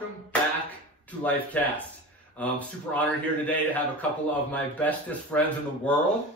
welcome back to Lyfe Cast. Super honored here today to have a couple of my bestest friends in the world,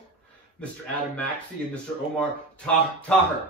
Mr. Maxey and Mr. Omar Taher.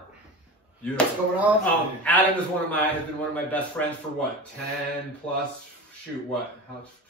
What's going on? Adam is has been one of my best friends for what, 10 plus, shoot, what?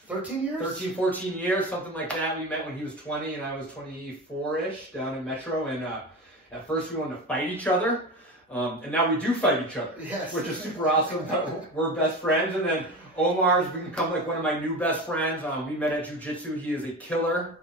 13 years? 13, 14 years, something like that. We met when he was 20 and I was 24-ish down in Metro. And at first we wanted to fight each other. And now we do fight each other, yes, which is super awesome. We're best friends. And then Omar's become like one of my new best friends. We met at JiuJitsu. He is a killer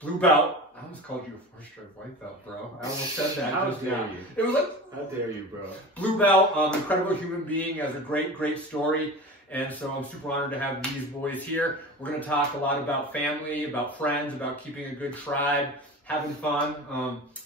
blue belt. I almost called you a 4-stripe white belt, bro. I almost said that. How dare you? It was like, how dare you, bro? Blue belt, incredible human being, has a great story. And so I'm super honored to have these boys here. We're going to talk a lot about family, about friends, about keeping a good tribe, having fun,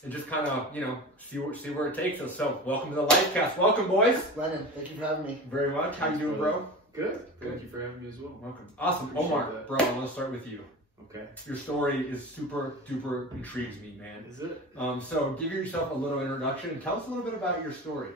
and just kind of, you know, see where it takes us. So welcome to the Lyfe Cast. Welcome, boys. Lennon, thank you for having me. Very much. How you doing, bro? Good. Thank you for having me as well. Welcome. Awesome. Appreciate Omar, that. bro, I want to start with you. Okay. Your story is super duper intrigues me, man. Is it? So give yourself a little introduction and tell us a little bit about your story.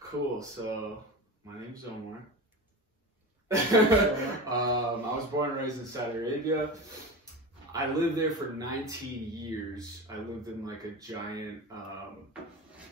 Cool. So my name's Omar. I was born and raised in Saudi Arabia. I lived there for 19 years. I lived in like a giant,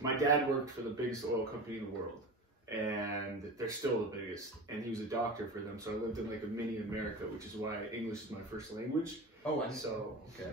my dad worked for the biggest oil company in the world, and they're still the biggest, and he was a doctor for them, so I lived in like a mini America, which is why English is my first language. Oh, and so, okay.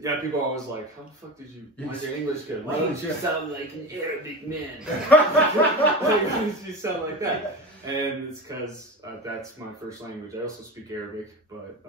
Yeah, people are always like, how the fuck did you, why is your English good? Why don't you sound like an Arabic man? Why did you sound like that? And it's because that's my first language. I also speak Arabic, but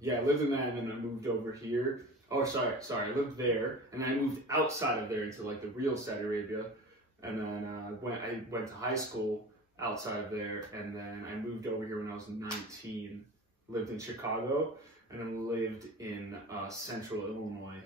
yeah, I lived in that, and then I moved over here. Oh, sorry, I lived there, and then I moved outside of there into like the real Saudi Arabia, and then I went to high school outside of there, and then I moved over here when I was 19. Lived in Chicago, and then lived in Central Illinois.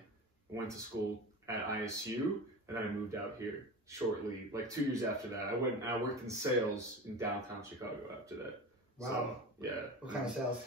Went to school at ISU, and then I moved out here shortly, like 2 years after that. I worked in sales in downtown Chicago after that. Wow. So, yeah. What kind of sales?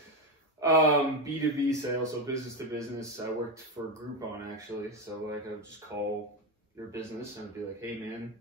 B2B sales, so business to business. I worked for Groupon actually, so like I would just call your business and be like, hey man,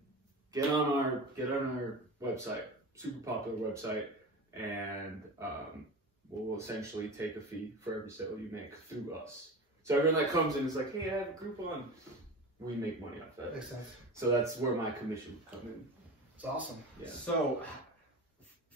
get on our website, super popular website, and we'll essentially take a fee for every sale you make through us. So everyone that comes in is like, hey, I have a Groupon. We make money off that. Makes sense. So that's where my commission would come in. It's awesome. Yeah. So,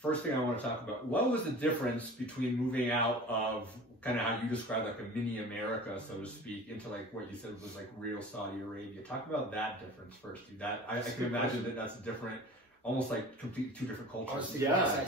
first thing I want to talk about, what was the difference between moving out of kind of how you described like a mini America, so to speak, into like what you said was like real Saudi Arabia? Talk about that difference first. I can imagine that that's different, almost like completely two different cultures. Yeah.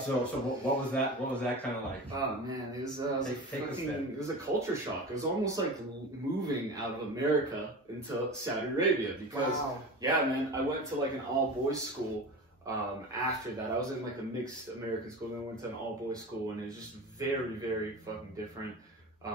So what was that? What was that kind of like? Oh man, it was it was a culture shock. It was almost like moving out of America into Saudi Arabia because yeah, man, I went to like an all boys school. After that, I was in like a mixed American school, then I went to an all boys school, and it was just very fucking different.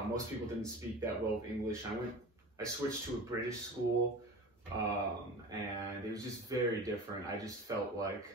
Most people didn't speak that well of English. I switched to a British school. And it was just very different. I just felt like,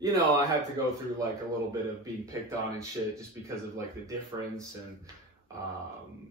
you know, I had to go through like a little bit of being picked on and shit just because of like the difference, and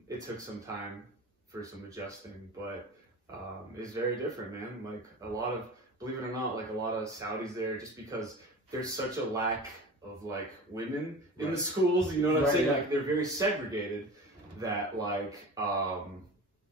it took some time for some adjusting, but it's very different, man. Like a lot of, believe it or not, like a lot of Saudis there, just because there's such a lack of like women in the schools, you know what I'm saying? Like they're very segregated that like,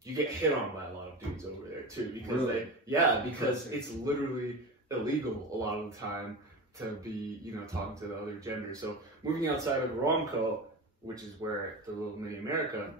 you get hit on by a lot of dudes over there too, because because it's literally illegal a lot of the time to be, you know, talking to the other gender. So moving outside of Aramco, which is where the little mini America,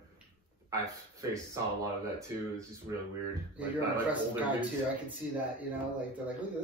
I saw a lot of that too. It's just really weird. Yeah, like, you're an impressive guy dudes. too. I can see that, you know, like they're like, look at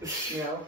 this, you know.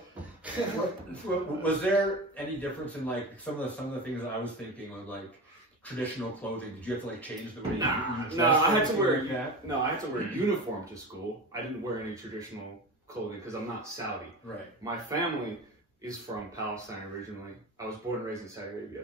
Was there any difference in like some of the things that I was thinking of, like traditional clothing? Did you have to like change the way you dressed? No, I had to wear a uniform to school. I didn't wear any traditional clothing because I'm not Saudi. Right. My family is from Palestine originally. I was born and raised in Saudi Arabia.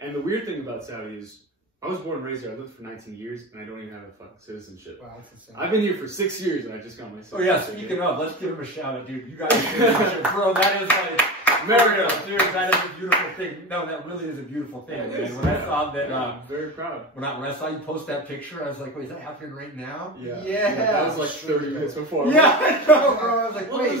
And the weird thing about Saudi is I was born and raised there. I lived for 19 years and I don't even have a fucking citizenship. Wow, that's insane. I've been here for 6 years and I just got my citizenship. Oh yeah, speaking of, let's give him a shout out, dude. You got your citizenship, bro. That is like Mario, dude, that is a beautiful thing. No, that really is a beautiful thing, man. When I saw that, I'm very proud. When I saw you post that picture, I was like, wait, is that happening right now? Yeah. Yeah. That was like 30 minutes before. Yeah, I know, bro. I was like, Look at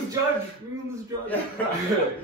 this judge. Josh.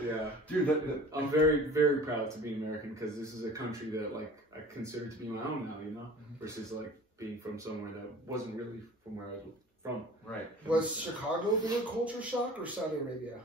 Yeah. Dude, I'm very, very proud to be American because this is a country that like I consider to be my own now, you know, versus like being from somewhere that wasn't really from where I was from. Right. Was Chicago a bigger culture shock or Saudi Arabia?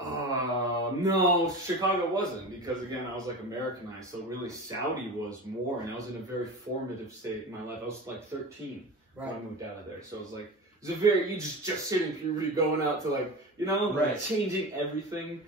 No, Chicago wasn't because again I was like Americanized, so really Saudi was more, and I was in a very formative state in my life. I was like 13 when I moved out of there, so it was like it was a very you just sitting puberty, going out to like you know like changing everything.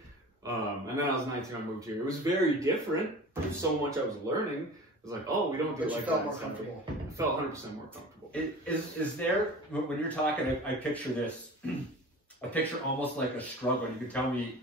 And then I was 19, I moved here. It was very different. There's so much I was learning. It was like, oh, we don't do like that. More comfortable. I felt 100% more comfortable. Is there when you're talking? I picture this. I picture almost like a struggle. You can tell me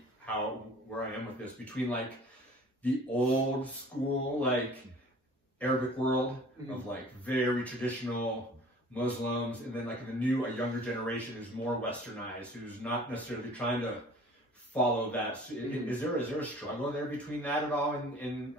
where I am with this between like the old school like Arabic world of like very traditional Muslims, and then like a younger generation who's more westernized, who's not necessarily trying to follow that. Is there a struggle there between that at all in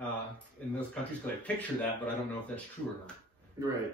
those countries? Because I picture that, but I don't know if that's true or not. Right.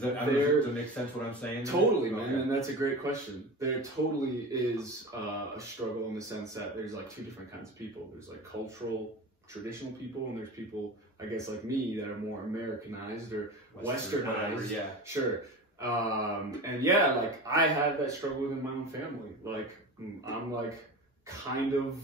Does it make sense what I'm saying? Totally, man, and that's a great question. There totally is a struggle in the sense that there's like two different kinds of people. There's like cultural, traditional people, and there's people, I guess, like me that are more Americanized or Westernized. Yeah, sure. And yeah, like I had that struggle within my own family. Like I'm like kind of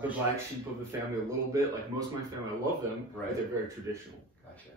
the black sheep of the family a little bit. Like most of my family, I love them, but they're very traditional. Gotcha.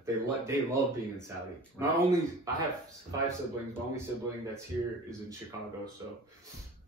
They love being in Saudi. I have 5 siblings. My only sibling that's here is in Chicago, so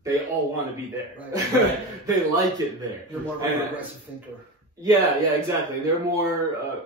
they all want to be there. Right. They like it there. You're more of a progressive thinker. Yeah, exactly. They're more.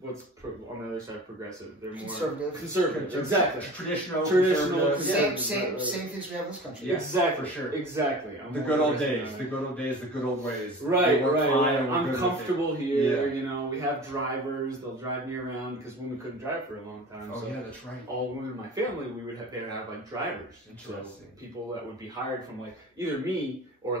What's on the other side of progressive? They're more conservative. Exactly. Traditional. Same things we have in this country. Yeah, exactly. For sure. Exactly. The good old days. The good old days. The good old ways. Right. I'm comfortable here. You know, we have drivers. They'll drive me around because women couldn't drive for a long time. Oh, so yeah, that's right. All women in my family, they would have like drivers. Interesting. So people that would be hired from like either me or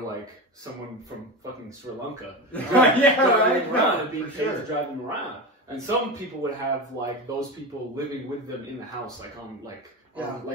like someone from fucking Sri Lanka. And being paid to drive them around. And some people would have like those people living with them in the house, like on like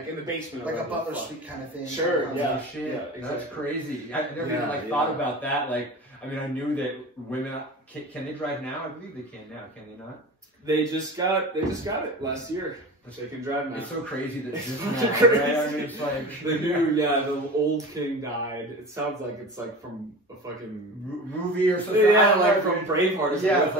in the basement, like a butler suite kind of thing. Sure, yeah, shit. Yeah, exactly. That's crazy. I never even thought about that. Like, I mean, I knew that women can they drive now? I believe they can now. Can they not? They just got it last year. They can drive now. It's so crazy that this now, right? I mean, it's like the old king died. It sounds like it's like from a fucking movie or something. Yeah, like from Braveheart. The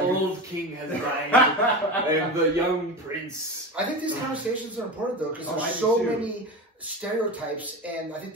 old king has died, and the young prince. I think these conversations are important though, because there's so many stereotypes, and I think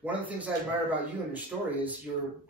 one of the things I admire about you and your story is your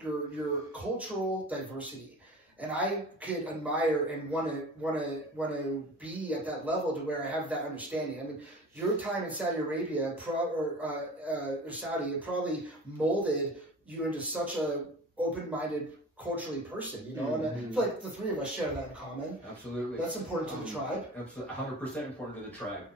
cultural diversity. And I could admire and want to be at that level to where I have that understanding. I mean, your time in Saudi Arabia or Saudi, it probably molded you into such a open-minded, culturally person. You know, and I feel like the three of us share that in common. Absolutely, that's important to the tribe. Absolutely, 100% important to the tribe.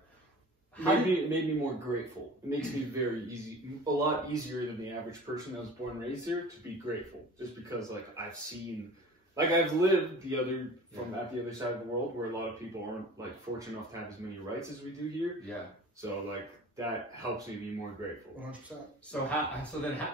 It made me more grateful. It makes me a lot easier than the average person that was born and raised here to be grateful, just because like I've seen. Like I've lived at the other side of the world where a lot of people aren't like fortunate enough to have as many rights as we do here. Yeah. So like that helps me be more grateful. 100%. So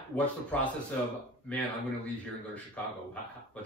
what's the process of, man, I'm going to leave here and go to Chicago?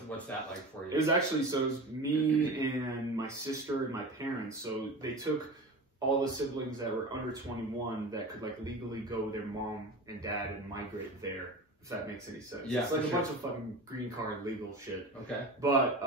What's that like for you? It was actually, so it was me and my sister and my parents. So they took all the siblings that were under 21 that could like legally go with their mom and dad and migrate there. If that makes any sense. Yeah, it's like a bunch of fucking green card legal shit. Okay. But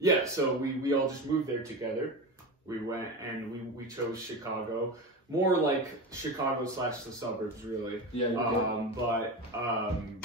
yeah, so we all just moved there together. We went and we chose Chicago. More like Chicago / the suburbs, really. Yeah. But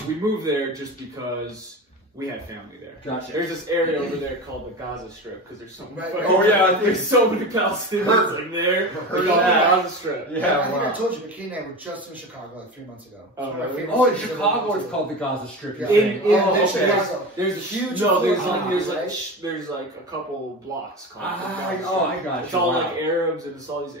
we moved there just because we had family there. Gotcha. There's this area over there called the Gaza Strip because there's so many. There's so many Palestinians in there. Called the Gaza Strip. Yeah, I think I told you, McKee and I were just in Chicago like 3 months ago. In Chicago, it's called the Gaza Strip. Chicago. There's a huge. No, there's like a couple blocks called. I got you. It's all like Arabs and it's all these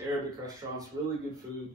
Arabic restaurants, really good food,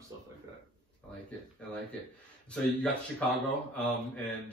stuff like that. I like it. So you got to Chicago, and.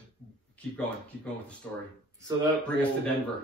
Keep going with the story. So that bring us to Denver.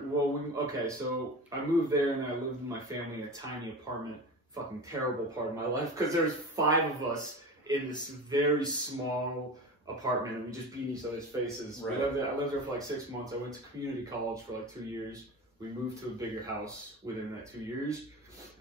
So I moved there and I lived with my family in a tiny apartment. Fucking terrible part of my life because there's 5 of us in this very small apartment, and we just beat each other's faces. Right. I lived there for like 6 months. I went to community college for like 2 years. We moved to a bigger house within that 2 years,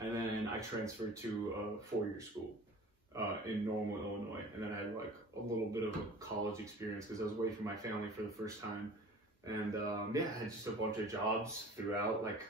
and then I transferred to a 4-year school in Normal, Illinois. And then I had like a little bit of a college experience because I was away from my family for the first time. And yeah, I had just a bunch of jobs throughout. Like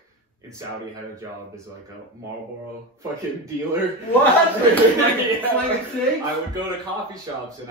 in Saudi, I had a job as like a Marlboro fucking dealer. What? Yeah. I would go to coffee shops, and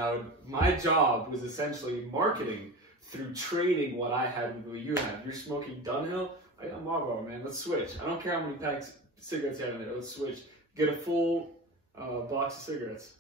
my job was essentially marketing through trading what I had with what you have. You're smoking Dunhill, I got Marlboro, man. Let's switch. I don't care how many packs cigarettes you have in there. Let's switch. Get a full box of cigarettes.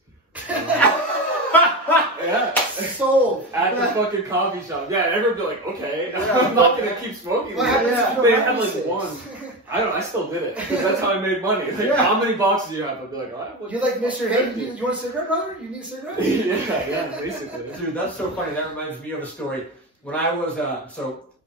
Yeah. Sold. At the fucking coffee shop. Yeah, everyone would be like, okay, Yeah. I'm not gonna keep smoking. What Yeah. happens They to had like your one. I still did it because that's how I made money. Like, Yeah. how many boxes do you have? I'd be like, oh, I have like, You're like, Mr. Hey, you want a cigarette, brother? You need a cigarette? yeah, basically. Dude, that's so funny. That reminds me of a story. When I was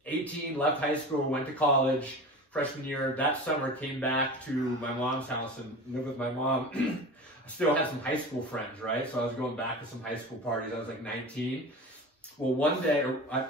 18, left high school, went to college, freshman year. That summer, came back to my mom's house and lived with my mom. I still had some high school friends, right? So I was going back to some high school parties. I was like 19. Well, one day,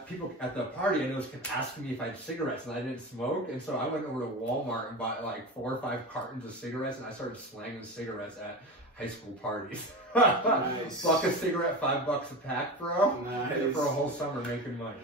people at the party I noticed kept asking me if I had cigarettes, and I didn't smoke. And so I went over to Walmart and bought like 4 or 5 cartons of cigarettes, and I started slanging cigarettes at high school parties. Nice. Buck a cigarette, $5 a pack, bro. Nice. For a whole summer making money.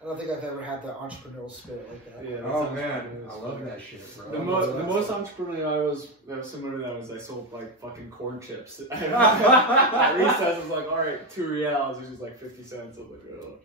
I don't think I've ever had the entrepreneurial spirit like that. Yeah, Oh man, I love that shit, bro. The most entrepreneurial I was, that was similar to that, was I sold like fucking corn chips. At recess, I was like, all right, 2 reals, which is like 50 cents. I was like, oh,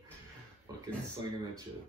fucking slinging that shit.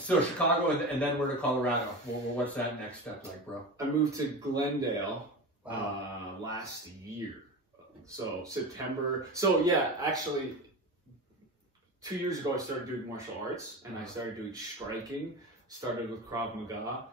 So Chicago, and then we're to Colorado. Well, what's that next step like, bro? I moved to Glendale last year. So September. So yeah, actually, 2 years ago I started doing martial arts, and I started doing striking. Started with Krav Maga.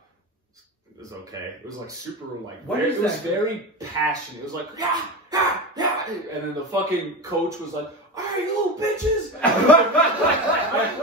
It was okay. It was like super like it was very passionate. It was like yeah, yeah, yeah. And then the fucking coach was like, "All right, you little bitches,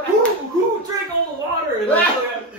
who drank all the water?" And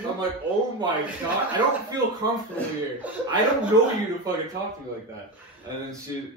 I'm like, "Oh my god, I don't feel comfortable here. I don't know you to fucking talk to me like that." And then she,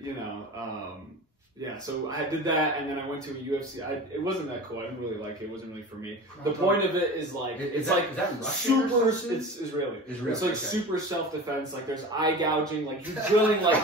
yeah, so I did that, and then I went to a UFC. It wasn't that cool. I didn't really like it. It wasn't really for me. The point of it is like is like that Russian super. Or something? It's Israeli. Israeli. It's like okay. super self-defense. Like there's eye gouging. Like you're drilling like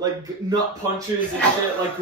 like nut punches and shit. Like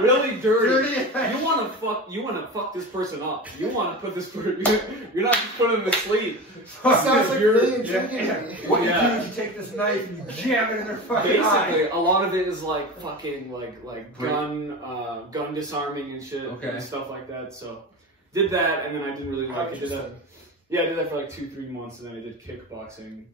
really dirty. You want to fuck this person up. You want to put this person. You're not just putting them to sleep. Sounds like really intriguing to me. What you do is you take this knife and you jam it in their fucking eye. Basically, a lot of it is like fucking like gun disarming and shit and stuff like that. So did that, and then I didn't really like it. I did that for like 2-3 months, and then I did kickboxing,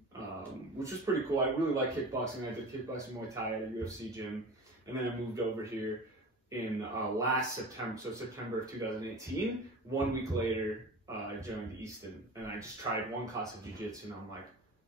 which was pretty cool. I really like kickboxing. I did kickboxing Muay Thai at a UFC gym, and then I moved over here in last September, so September of 2018. 1 week later, I joined Easton, and I just tried one class of jiu-jitsu, and I'm like,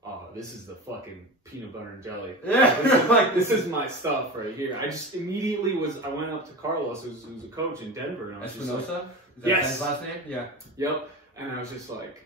oh, this is the fucking peanut butter and jelly. Yeah. This is my stuff right here. I just immediately I went up to Carlos, who's a coach in Denver, and I was just like, Is that yes, his last name? Yeah. Yep. And I was just like,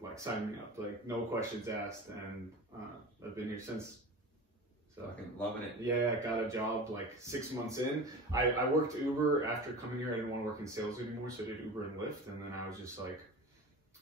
like sign me up, like no questions asked, and I've been here since. So Fucking loving it. yeah, I got a job like 6 months in. I worked Uber after coming here. I didn't want to work in sales anymore, so I did Uber and Lyft, and then I was just like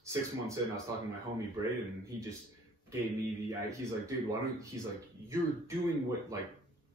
6 months in. I was talking to my homie Braden, and he just gave me the idea. He's like, dude, he's like, you're doing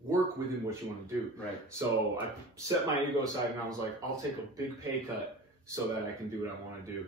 work within what you want to do. Right. So I set my ego aside, and I was like, I'll take a big pay cut so that I can do what I want to do.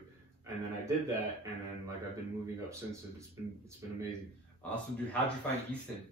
And then I did that, and then like I've been moving up since. It's been amazing. Awesome, dude. How'd you find Easton?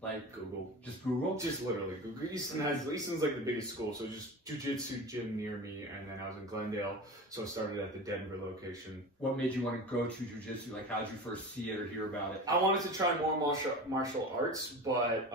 Like Google. Just Google? Just literally Google. Easton's like the biggest school, so just jiu-jitsu gym near me, and then I was in Glendale, so I started at the Denver location. What made you want to go to jiu-jitsu? Like, how'd you first see it or hear about it? I wanted to try more martial arts, but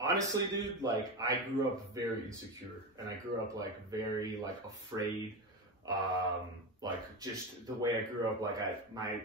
honestly, dude, like I grew up very insecure, and I grew up like very like afraid. Like just the way I grew up, like my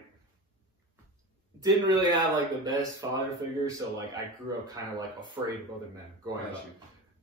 didn't really have like the best father figure, so like I grew up kind of like afraid of other men going at you,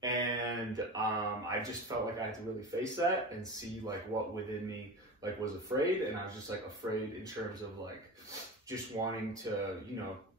and I just felt like I had to really face that and see like what within me like was afraid, and I was just like afraid in terms of like just wanting to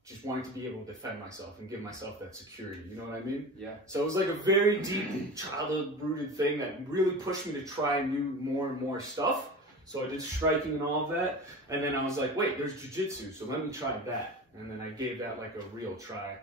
just wanting to be able to defend myself and give myself that security. You know what I mean? Yeah. So it was like a very deep childhood-rooted thing that really pushed me to try new more and more stuff. So I did striking and all of that, and then I was like, wait, there's jiu-jitsu, so let me try that. And then I gave that like a real try.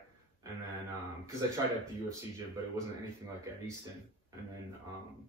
And then, because I tried it at the UFC gym, but it wasn't anything like at Easton. And then,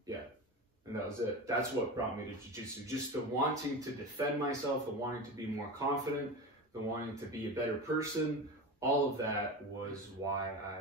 yeah, and that was it. That's what brought me to jiu-jitsu. Just the wanting to defend myself, the wanting to be more confident, the wanting to be a better person. All of that was why I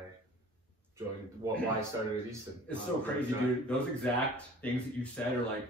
joined, why I started at Easton. It's so crazy, dude. Those exact things that you said are like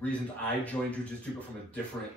reasons I joined jiu-jitsu, but from a different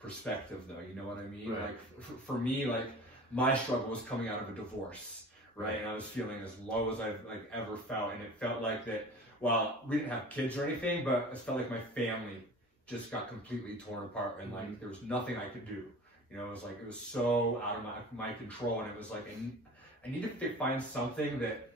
perspective, though. You know what I mean? Right. Like for me, like my struggle was coming out of a divorce, right? And I was feeling as low as I've like ever felt, and it felt like that. Well, we didn't have kids or anything, but it felt like my family just got completely torn apart, and like there was nothing I could do. You know, it was like it was so out of my control, and it was like I need to find something that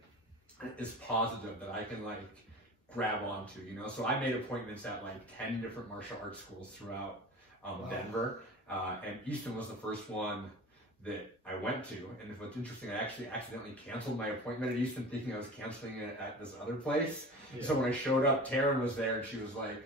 is positive that I can like grab onto, you know? So I made appointments at like 10 different martial arts schools throughout Denver. And Easton was the first one that I went to. And what's interesting, I actually accidentally canceled my appointment at Easton thinking I was canceling it at this other place. Yeah. So when I showed up, Taryn was there and she was like,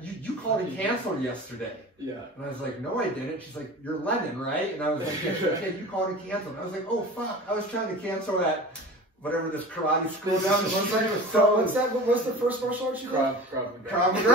you called and canceled yesterday. Yeah. And I was like, no, I didn't. She's like, you're Lennon, right? And I was like, yeah, you called and canceled. I was like, oh, fuck. I was trying to cancel that. Whatever this karate school down the street was so... What's that? What was the first martial arts you called? Krav Maga.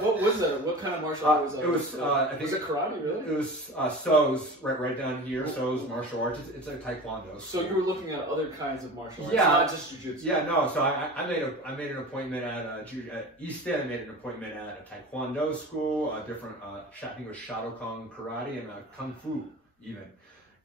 What was that? What kind of martial art was that? It was, I think... Was it karate, really? It was So's, right down here. So's martial arts. It's a taekwondo. So you were looking at other kinds of martial arts, yeah, not just jiu-jitsu. Yeah, no. So I made an appointment at Easton. I made an appointment at a taekwondo school, a different, I think it was Shadokan karate and kung fu, even.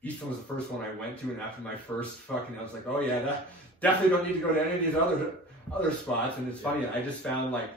Easton was the first one I went to, and after my first I was like, oh yeah, that definitely don't need to go to any of these other spots. And it's funny, I just found like,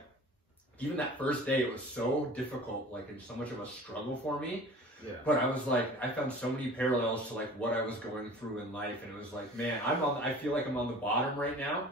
even that first day, it was so difficult, like, and so much of a struggle for me. Yeah. But I was like, I found so many parallels to like what I was going through in life, and it was like, man, I feel like I'm on the bottom right now.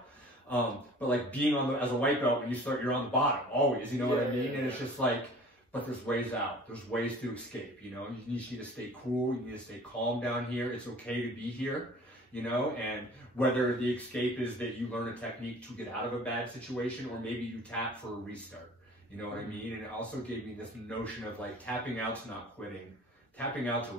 But like being as a white belt, when you start, you're on the bottom always. You know what I mean? And it's just like. But there's ways out. There's ways to escape, you know? You just need to stay cool. You need to stay calm down here. It's okay to be here, you know? And whether the escape is that you learn a technique to get out of a bad situation, or maybe you tap for a restart, you know what I mean? And it also gave me this notion of like tapping out's not quitting. Tapping out to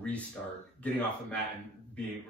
restart, getting off the mat and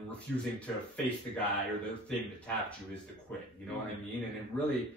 refusing to face the guy or the thing that tapped you is to quit, you know what I mean? And it really,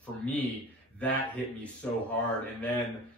for me, that hit me so hard. And then,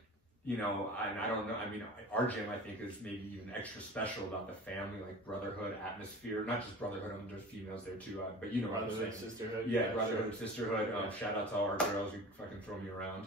you know, I don't know, I mean, our gym, I think, is maybe even extra special about the family, like brotherhood atmosphere. Not just brotherhood, there's females there too, but you know what I'm saying. Sisterhood. Yeah, brotherhood, sure. Sisterhood. Shout out to all our girls who fucking throw me around.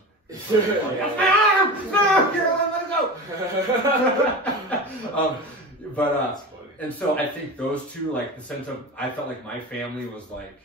And so I think those two, like the sense of, I felt like my family was like,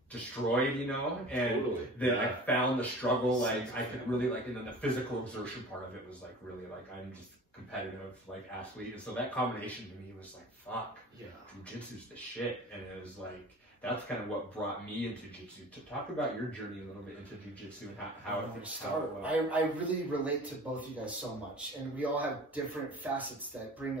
destroyed, you know, and that I found the struggle, like I could really like, and then the physical exertion part of it was like really like I'm just competitive like athlete, and so that combination to me was like fuck, yeah, jiu-jitsu's the shit. And it was like that's kind of what brought me into jiu-jitsu. To talk about your journey a little bit into jiu-jitsu and how it started. I really relate to both you guys so much, and we all have different facets that bring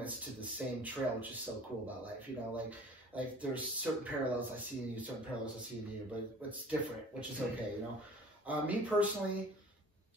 us to the same trail, which is so cool about life, you know, like there's certain parallels I see in you, certain parallels I see in you, but it's different, which is okay, you know. Me personally,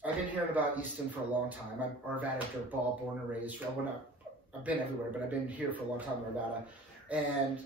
I've been hearing about Easton for a long time. I'm Arvada dirt ball, born and raised. I've been everywhere, but I've been here for a long time in Arvada. And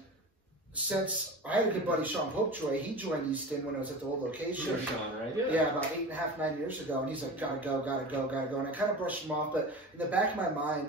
since I had a good buddy, Sean Popejoy, he joined Easton when I was at the old location. You're Sean, right? Yeah, about 8.5, 9 years ago. And he's like, gotta go. And I kind of brushed him off, but in the back of my mind,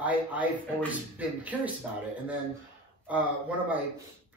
I've always been curious about it. And then one of my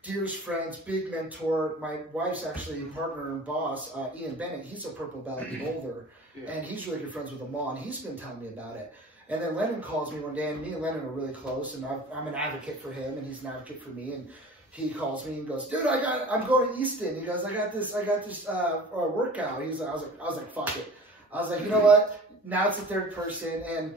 dearest friends, big mentor, my wife's actually partner and boss, Ian Bennett, he's a purple belt in Boulder, and he's really good friends with them all, and he's been telling me about it. And then Lennon calls me one day, and me and Lennon are really close, and I'm an advocate for him, and he's an advocate for me, and he calls me and goes, dude, I'm going to Easton. He goes, I got this workout. I was like, fuck it. I was like, you know what? Now it's the third person, and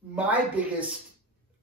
my biggest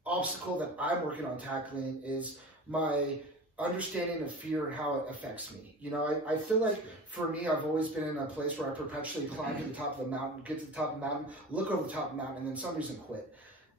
obstacle that I'm working on tackling is my understanding of fear and how it affects me. You know, I feel like for me, I've always been in a place where I perpetually climb to the top of the mountain, get to the top of the mountain, look over the top of the mountain, and then some reason quit.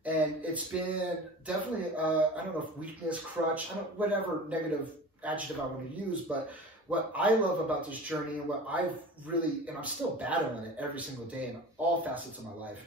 And it's been definitely, I don't know if weakness, crutch, whatever negative adjective I want to use, but what I love about this journey and what I've really, and I'm still battling it every single day in all facets of my life,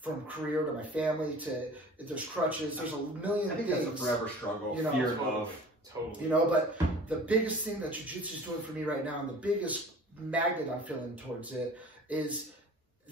from career to my family to, if there's crutches, there's a million things. I think that's a forever struggle, you know, fear and love. Totally. You know, but the biggest thing that jiu-jitsu is doing for me right now, and the biggest magnet I'm feeling towards it, is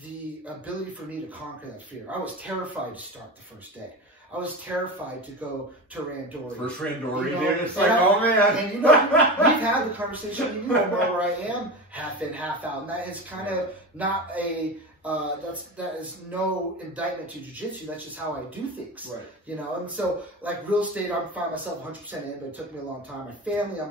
the ability for me to conquer that fear. I was terrified to start the first day. I was terrified to go to Randori. First Randori, you know, dude. It's like, oh man. And you know, we've had the conversation, you know, where I am half in, half out. And that is kind of not a, that is no indictment to jiu-jitsu. That's just how I do things. Right. You know, and so like real estate, I find myself 100% in, but it took me a long time. My family, I'm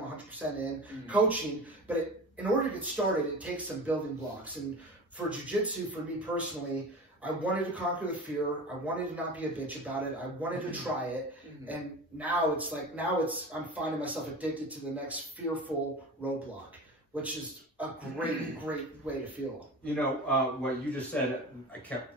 100% in. Coaching, but in order to get started, it takes some building blocks. And for jiu-jitsu, for me personally, I wanted to conquer the fear. I wanted to not be a bitch about it. I wanted to try it. And now it's like, I'm finding myself addicted to the next fearful roadblock, which is a great, great way to feel. You know, what you just said, I kept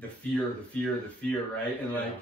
the fear, right? And like,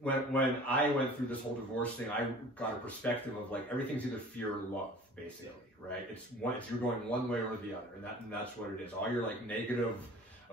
when I went through this whole divorce thing, I got a perspective of like, everything's either fear or love, basically, right? It's you're going one way or the other, and that's what it is. All your like negative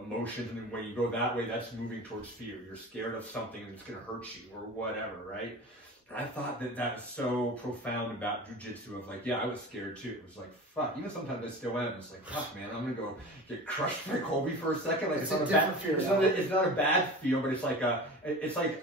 emotions, and then when you go that way, that's moving towards fear. You're scared of something that's going to hurt you or whatever, right? And I thought that was so profound about jiu-jitsu of like, yeah, I was scared too. It was like, fuck, even sometimes I still am. It's like, fuck, man, I'm going to go get crushed by Colby for a second. Like, it's not a bad fear. It's not a bad feel, but it's like,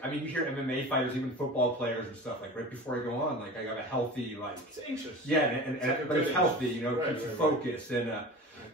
I mean, you hear MMA fighters, even football players and stuff, like right before I go on, like I got a healthy, like, it's anxious. Yeah, but it's healthy, you know, it keeps you focused. And,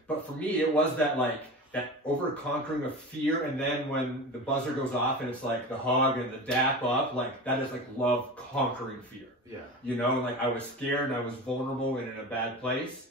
but for me, it was that like, that over-conquering of fear, and then when the buzzer goes off and it's like the hug and the dap up, like that is like love conquering fear. Yeah. You know, like I was scared and I was vulnerable and in a bad place.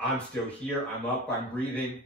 I'm still here, I'm up, I'm breathing.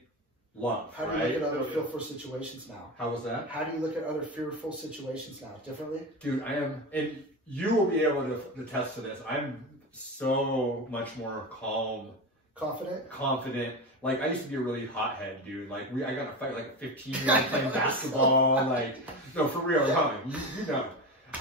Love. How do you look at other fearful situations now? How was that? How do you look at other fearful situations now? Differently? Dude, I am, and you will be able to attest to this. I'm so much more calm. Confident. Like, I used to be a really hothead, dude. Like, I got in a fight like a 15-year-old playing basketball. Like, no, for real, you know.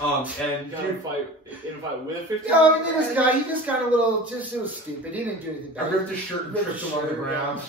And got in a fight with a 15-year-old? Yeah, I mean, this guy, he just got a little, it was stupid. He didn't do anything bad. I ripped his shirt and tripped him on the ground.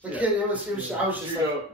The kid, I was just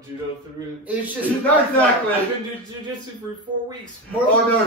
judo through. It's just not exactly. I've been doing jiu-jitsu for 4 weeks. No,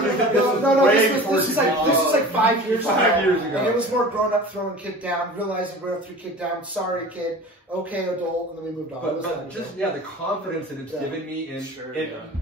this is like 5 years ago. 5 years ago. And it was more grown up throwing kick down, realizing grown up through kick down. Sorry, kid. Okay, adult, and then we moved on. But just the confidence that it's given me in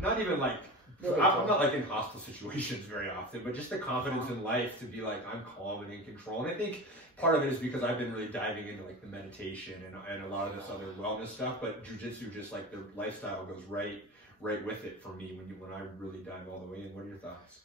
not even like. I'm not like in hostile situations very often, but just the confidence in life to be like, I'm calm and in control. And I think part of it is because I've been really diving into like the meditation and a lot of this other wellness stuff, but jiu-jitsu, just like the lifestyle goes right with it for me when I really dive all the way in. What are your thoughts?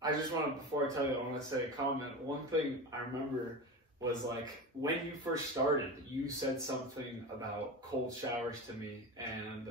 I just want to, before I tell you, I want to say a comment. One thing I remember was like when you first started, you said something about cold showers to me and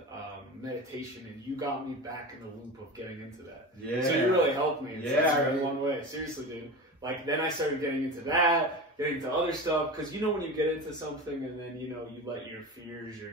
meditation, and you got me back in the loop of getting into that. Yeah. So you really helped me in one way. Seriously, dude. Like then I started getting into that, getting into other stuff, because you know when you get into something and then you let your fears or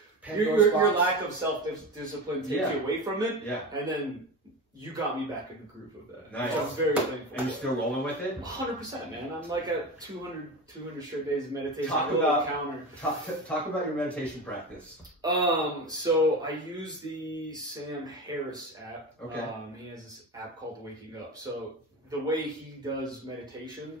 your lack of self-discipline take you away from it. Yeah. And then you got me back in the groove of that. Nice. I was very thankful. And you still rolling with it? 100%, man. I'm like at 200 straight days of meditation. Talk about your meditation practice. So I use the Sam Harris app. Okay. He has this app called Waking Up. So the way he does meditation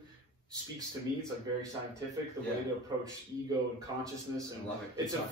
speaks to me. It's like very scientific. The way to approach ego and consciousness, and love it. It's a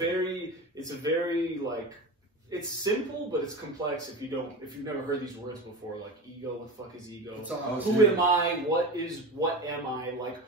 very like. It's simple, but it's complex if you've never heard these words before, like ego, what the fuck is ego? Who am I? What am I? Like,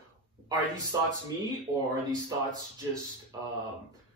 are these thoughts me, or are these thoughts just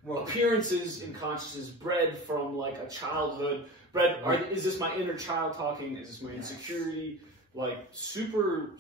appearances in consciousness bred from like a childhood? Is this my inner child talking? Is this my insecurity? Like super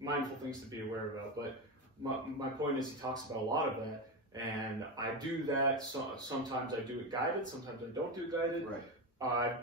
mindful things to be aware about. But my point is, he talks about a lot of that. And I do that. So, sometimes I do it guided. Sometimes I don't do it guided. Right.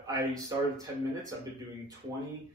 I started 10 minutes. I've been doing 20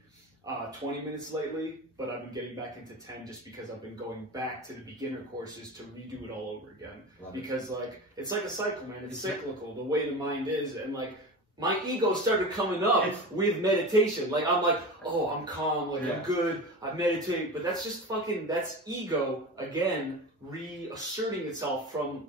minutes lately, but I've been getting back into 10 just because I've been going back to the beginner courses to redo it all over again. Because like it's like a cycle, man. It's cyclical. The way the mind is, and like my ego started coming up with meditation. Like, I'm like, oh, I'm calm, like, I'm good, I meditate. But that's just that's ego, again, reasserting itself from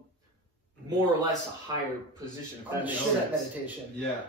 more or less a higher position. If that makes sense. At meditation. Yeah.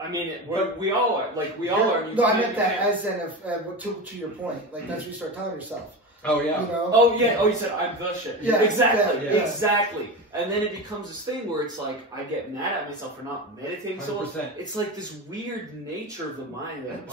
I mean, we all are. Like, we all are. No, I meant that as in, to your point. Like, that's what you start telling yourself. Oh, yeah. You know? Oh, yeah. Oh, you said, I'm the shit. Yeah. Exactly. Yeah. Exactly. And then it becomes this thing where it's like, I get mad at myself for not meditating so much. It's like this weird nature of the mind that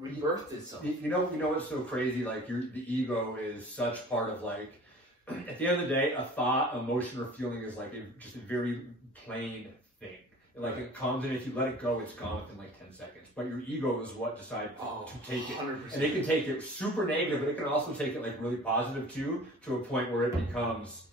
rebirthed itself. You know what's so crazy? Like, the ego is such part of, like, at the end of the day, a thought, emotion, or feeling is like just a very plain thing. Like, it comes, and if you let it go, it's gone within like 10 seconds. But your ego is what decides to take it. 100%. And it can take it super negative, but it can also take it like really positive too, to a point where it becomes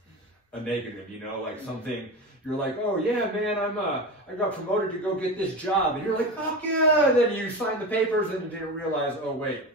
a negative, you know, like something you're like, oh yeah, man, I got promoted to go get this job, and you're like, fuck yeah, and then you sign the papers and you didn't realize, oh wait,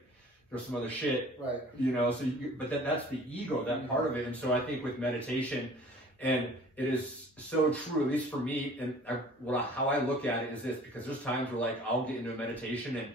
there's some other shit, right? You know, so but that's the ego, that part of it. And so I think with meditation, and it is so true, at least for me, and how I look at it is this, because there's times where like I'll get into a meditation and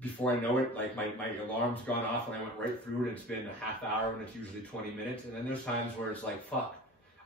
before I know it, like my alarm's gone off and I went right through it, and it's been a half hour when it's usually 20 minutes. And then there's times where it's like, fuck,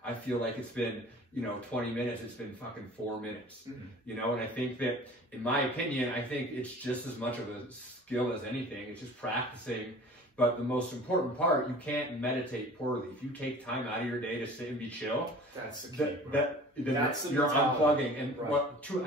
I feel like it's been, 20 minutes, it's been fucking 4 minutes, and I think that, in my opinion, I think it's just as much of a skill as anything. It's just practicing. But the most important part, you can't meditate poorly. If you take time out of your day to sit and be chill, that's the key. You're unplugging. And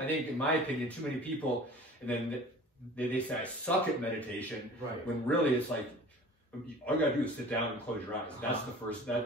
I think, in my opinion, too many people, and then they say I suck at meditation, when really it's like, all you gotta do is sit down and close your eyes. That's the first. That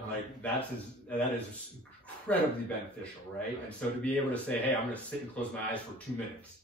is incredibly beneficial, right? And so to be able to say, hey, I'm gonna sit and close my eyes for 2 minutes.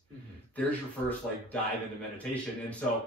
There's your first like dive into meditation. And so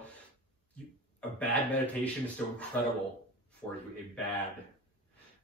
a bad meditation is still incredible for you. A bad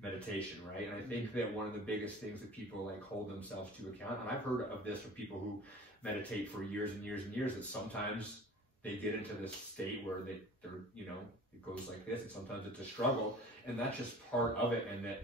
meditation, right? And I think that one of the biggest things that people like hold themselves to account, and I've heard of this from people who meditate for years and years and years, that sometimes they get into this state where they're it goes like this, and sometimes it's a struggle, and that's just part of it. And that,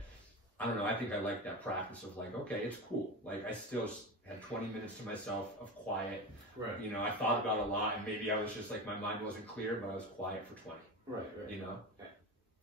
I don't know, I think I like that practice of like, okay, it's cool. Like, I still had 20 minutes to myself of quiet. Right. I thought about a lot, and maybe I was just like, my mind wasn't clear, but I was quiet for 20. Right.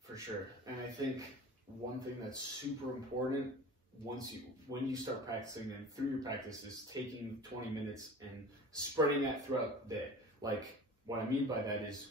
For sure. And I think one thing that's super important when you start practicing and through your practice is taking 20 minutes and spreading that throughout the day. Like, what I mean by that is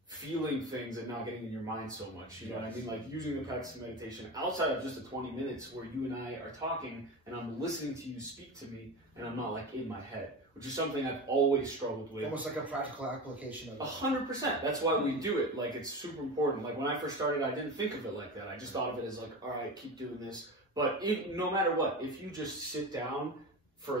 feeling things and not getting in your mind so much. You know what I mean? Like, using the practice of meditation outside of just the 20 minutes where you and I are talking and I'm listening to you speak to me and I'm not like in my head, which is something I've always struggled with. Almost like a practical application of it. 100%. That's why we do it. Like, it's super important. Like, when I first started, I didn't think of it like that. I just thought of it as like, all right, keep doing this. But no matter what, if you just sit down for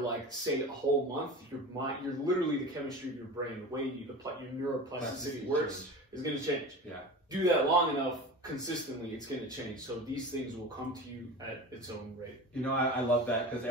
like, say, a whole month, you're literally, the chemistry of your brain, the way your neuroplasticity works is going to change. Yeah. Do that long enough, consistently, it's going to change. So these things will come to you at its own rate. I love that, because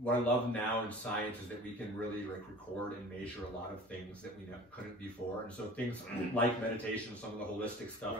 what I love now in science is that we can really like record and measure a lot of things that we couldn't before. And so things like meditation, some of the holistic stuff,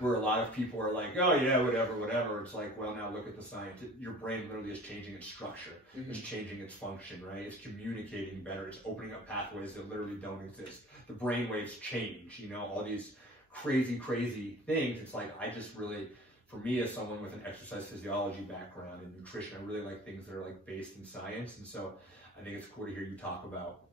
where a lot of people are like, oh yeah, whatever. It's like, well, now look at the science. Your brain literally is changing its structure. It's changing its function, right? It's communicating better. It's opening up pathways that literally don't exist. The brain waves change, all these crazy things. It's like, I just really, for me as someone with an exercise physiology background and nutrition, I really like things that are like based in science. And so I think it's cool to hear you talk about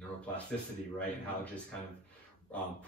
neuroplasticity, right? And how just kind of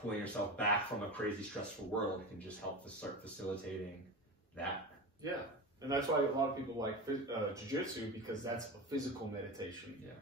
pulling yourself back from a crazy stressful world can just help to start facilitating that. Yeah. And that's why a lot of people like JiuJitsu, because that's a physical meditation. Yeah.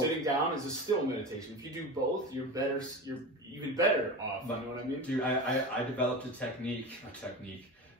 Sitting down is a still meditation. If you do both, you're even better off. You know what I mean? Dude, I developed a technique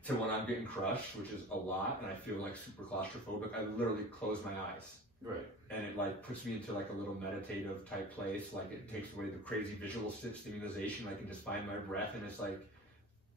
to when I'm getting crushed, which is a lot, and I feel like super claustrophobic. I literally close my eyes. Right. And it like puts me into like a little meditative type place. Like, it takes away the crazy visual stimulation. I can just find my breath, and it's like,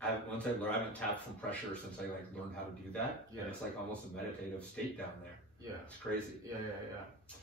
I haven't tapped from pressure since I like learned how to do that. Yeah. And it's like almost a meditative state down there. Yeah. It's crazy. Yeah.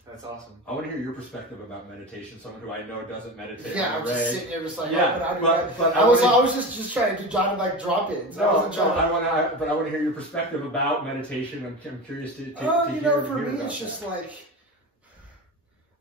That's awesome. I want to hear your perspective about meditation. Someone who I know doesn't meditate. Yeah, I'm just sitting here just like, but I was just trying to drop in. So I want to hear your perspective about meditation. I'm curious to for me, it's just like,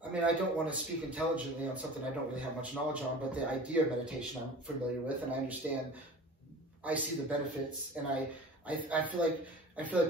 I mean, I don't want to speak intelligently on something I don't really have much knowledge on, but the idea of meditation I'm familiar with, and I understand. I see the benefits, and I feel like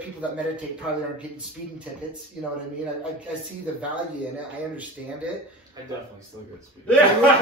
people that meditate probably aren't getting speeding tickets. You know what I mean? I see the value in it. I understand it. I definitely still get speed. Yeah, well,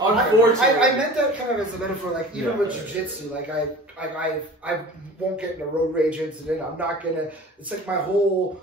unfortunately, I meant that kind of as a metaphor. Like even with jiu-jitsu, like I won't get in a road rage incident. I'm not gonna. It's like my whole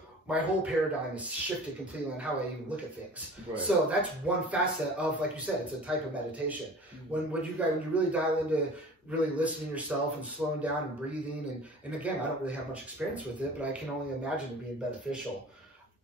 paradigm is shifted completely on how I even look at things. Right. So that's one facet of, like you said, it's a type of meditation. Mm-hmm. When you really dial into really listening to yourself and slowing down and breathing, and again, I don't really have much experience with it, but I can only imagine it being beneficial.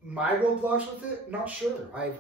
My roadblocks with it, not sure. I've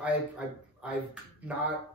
not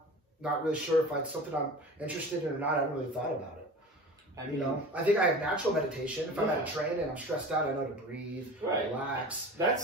really sure if it's something I'm interested in or not. I haven't really thought about it. I think I have natural meditation. If I'm at a train and I'm stressed out, I know to breathe, relax. That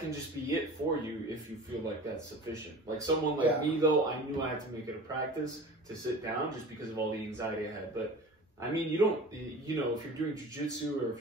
can just be it for you if you feel like that's sufficient. Like someone like me, though, I knew I had to make it a practice to sit down just because of all the anxiety I had. But I mean, you don't, if you're doing jiu-jitsu or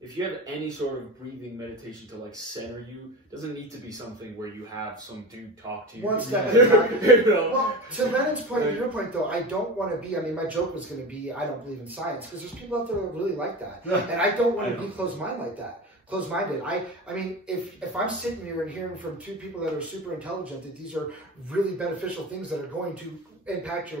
if you have any sort of breathing meditation to like center you, it doesn't need to be something where you have some dude talk to you. One step at a time. Well, to Lennon's point, your point though, I don't want to be, my joke was going to be, I don't believe in science, because there's people out there that really like that. And I don't want to be closed-minded like that. Closed-minded. I mean, if I'm sitting here and hearing from two people that are super intelligent that these are really beneficial things that are going to impact your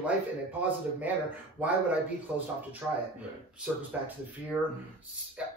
life in a positive manner, why would I be closed off to try it? Right. Circles back to the fear,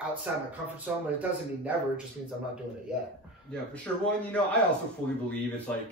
outside my comfort zone, but it doesn't mean never, it just means I'm not doing it yet. Yeah, for sure. Well, and I also fully believe it's like,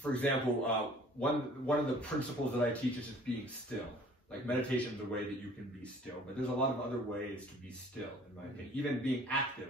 for example, one of the principles that I teach is just being still. Like meditation is a way that you can be still, but there's a lot of other ways to be still, in my opinion. Even being active,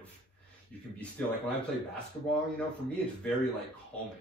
you can be still. Like when I play basketball, for me it's very like calming.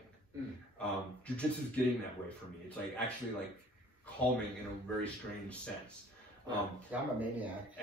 Jiu-jitsu is getting that way for me. It's like actually like calming in a very strange sense. I'm a maniac.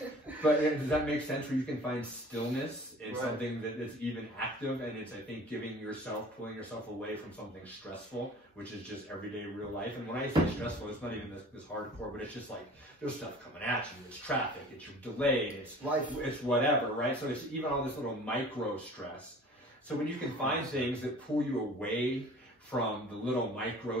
But does that make sense where you can find stillness in something that is even active, and it's, I think, pulling yourself away from something stressful, which is just everyday real life. And when I say stressful, it's not even this hardcore, but it's just like there's stuff coming at you. It's traffic, it's your delay, it's life, it's whatever, right? So it's even all this little micro stress. So when you can find things that pull you away from the little micro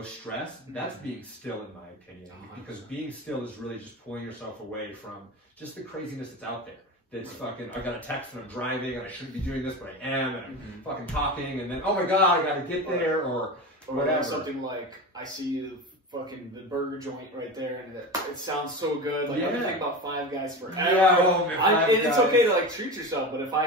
stress, that's being still, in my opinion. Because being still is really just pulling yourself away from just the craziness that's out there. That's fucking, I got a text and I'm driving and I shouldn't be doing this, but I am, and I'm fucking talking, and then, oh my God, I gotta get there, or whatever. Something like, I see the burger joint right there, and it sounds so good. Like, I've been thinking about Five Guys forever. Yeah, it's okay to like treat yourself, but if I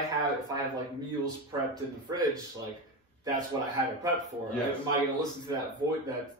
have like meals prepped in the fridge, like that's what I had it prepped for. Yes. Am I going to listen to that voice, that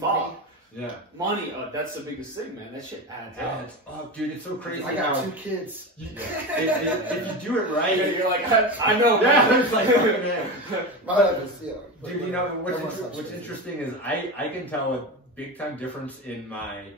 thought? Yeah. Money, that's the biggest thing, man. That shit adds up. Oh, dude, it's so crazy. I got 2 kids. If you do it right, you're like, I know, man. It's like, fucking man. Dude, what's interesting is I can tell a big time difference in my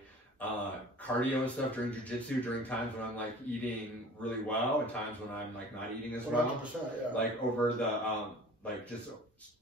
cardio and stuff during jiu-jitsu, during times when I'm like eating really well and times when I'm like not eating as well. 100%, yeah. Like over the like just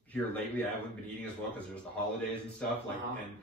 here lately, I haven't been eating as well because there's the holidays and stuff. Like and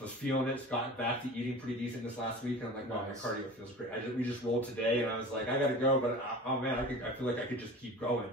was feeling it. Got back to eating pretty decent this last week, and I'm like, wow, my cardio feels great. We just rolled today, and I was like, I gotta go, but oh man, I feel like I could just keep going,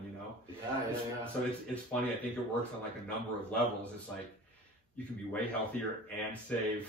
Yeah. So it's funny. I think it works on like a number of levels. It's like you can be way healthier and save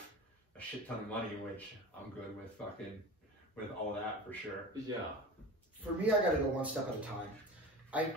a shit ton of money, which I'm good with all that for sure. Yeah. For me, I gotta go one step at a time.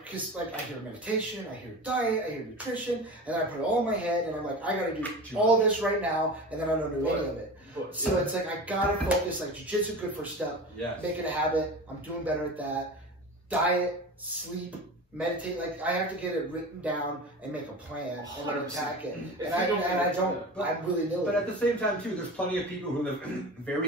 Because I hear meditation, I hear diet, I hear nutrition, and I put it all in my head, and I'm like, I gotta do all this right now, and then I don't do any of it. So it's like, I gotta focus, like jiu-jitsu, good first step. Yes. Make it a habit. I'm doing better at that. Diet, sleep, meditate. Like, I have to get it written down and make a plan and then attack it. And I don't, I'm really nilly. But at the same time, too, there's plenty of people who live very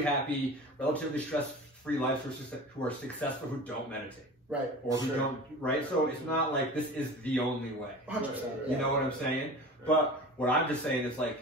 happy, relatively stress-free lives who are successful who don't meditate. Right. Or who don't, right? So it's not like this is the only way. 100%. You know what I'm saying? Right. But what I'm just saying is like,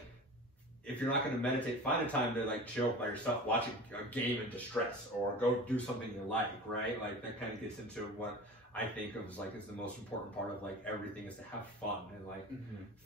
if you're not going to meditate, find a time to like chill by yourself, watch a game in distress, or go do something you like, right? Like that kind of gets into what I think of as like is the most important part of like everything is to have fun and like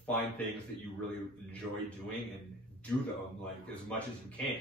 find things that you really enjoy doing and do them like as much as you can,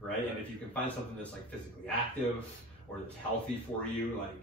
right? And if you can find something that's like physically active or that's healthy for you, like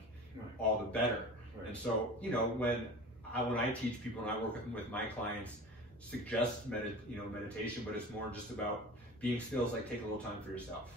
all the better. And so, you know, when I teach people and I work with my clients, suggest meditation, but it's more just about being still. It's like take a little time for yourself.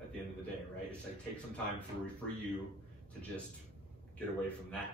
At the end of the day, right? It's like take some time for you to just get away from that,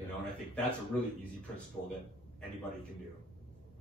you know. And I think that's a really easy principle that anybody can do.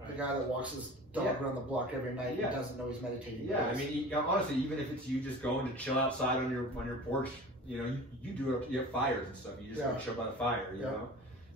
The guy that walks his dog around the block every night and doesn't know he's meditating. Yeah, I mean, honestly, even if it's you just going to chill outside on your porch, you know, you do it. You have fires and stuff. You just go chill by the fire. You know,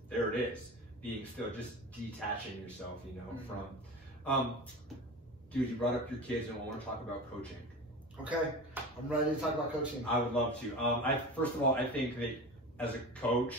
there it is. Being still, just detaching yourself, you know, from. Dude, you brought up your kids, and I want to talk about coaching. Okay, I'm ready to talk about coaching. I would love to. First of all, I think that as a coach,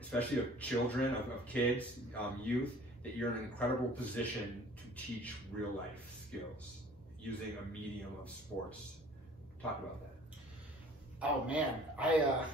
especially of children, of kids, youth, that you're in an incredible position to teach real life skills using a medium of sports. Talk about that. Oh man, I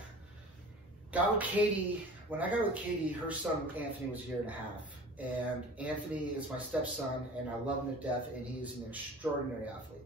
got with Katie. When I got with Katie, her son Anthony was a year and a half. And Anthony is my stepson, and I love him to death, and he is an extraordinary athlete.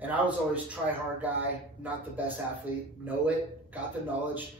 And I was always try-hard guy, not the best athlete, know it, got the knowledge,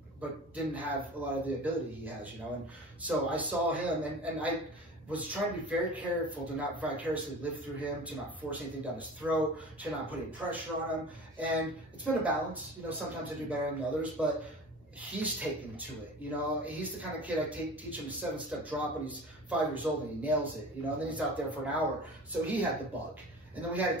but didn't have a lot of the ability he has, you know. And so I saw him, and I was trying to be very careful to not vicariously live through him, to not force anything down his throat, to not put any pressure on him. And it's been a balance, you know. Sometimes I do better than others, but he's taken to it, you know. He's the kind of kid I teach him a 7-step drop when he's 5 years old, and he nails it, you know. And then he's out there for an hour, so he had the bug. And then we had it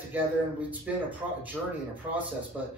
together, and it's been a journey and a process, but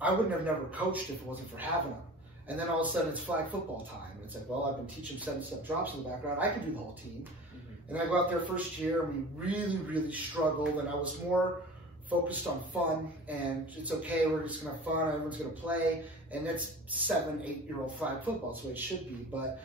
I wouldn't have never coached if it wasn't for having him. And then all of a sudden it's flag football time. And it's like, well, I've been teaching 7-step drops in the background. I can do the whole team. And I go out there first year, and we really, really struggled, and I was more focused on fun, and it's okay, we're just gonna have fun, everyone's gonna play, and it's 7, 8-year-old flag football, that's the way it should be. But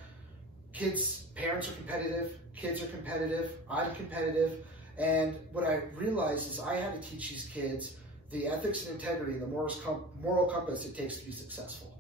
parents are competitive, kids are competitive, I'm competitive. And what I realized is I had to teach these kids the ethics and integrity and the moral compass it takes to be successful.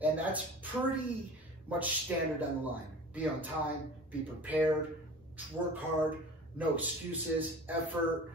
And that's pretty much standard down the line. Be on time, be prepared, work hard, no excuses, effort,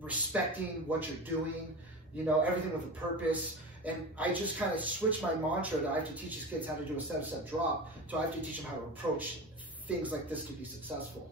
respecting what you're doing, you know, everything with a purpose. And I just kind of switched my mantra that I have to teach these kids how to do a 7-step drop, so I have to teach them how to approach things like this to be successful.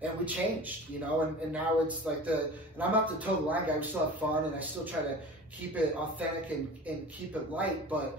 And we changed, you know, and now it's like and I'm not the total line guy, we still have fun, and I still try to keep it authentic and keep it light, but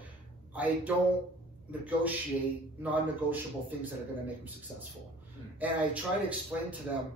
I don't negotiate non-negotiable things that are going to make them successful. And I try to explain to them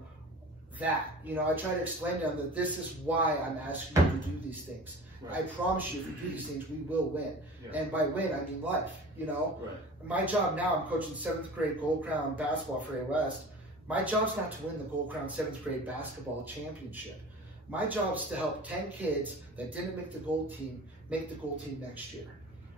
that, you know, I try to explain to them that this is why I'm asking you to do these things. Right. I promise you, if we do these things, we will win. Yeah. And by win, I mean life, you know. Right. My job now, I'm coaching 7th grade Gold Crown basketball for A West. My job's not to win the Gold Crown 7th grade basketball championship. My job's to help 10 kids that didn't make the gold team make the gold team next year.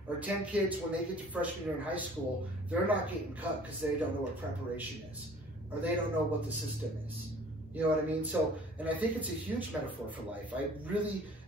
Or 10 kids, when they get to freshman year in high school, they're not getting cut because they don't know what preparation is. Or they don't know what the system is. You know what I mean? So, and I think it's a huge metaphor for life.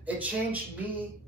It changed me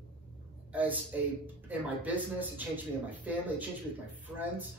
in my business, it changed me in my family, it changed me with my friends.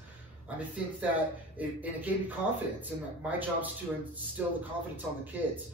I think that it gave me confidence, and my job's to instill the confidence on the kids.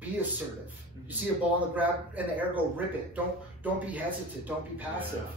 Be assertive. You see a ball on the ground in the air, go rip it. Don't be hesitant. Don't be passive.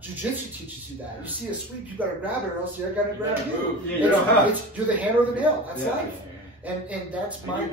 Jiu-Jitsu teaches you that. You see a sweep, you gotta grab it, or else they're gonna grab you. It's do the hammer or the nail. That's life. And that's my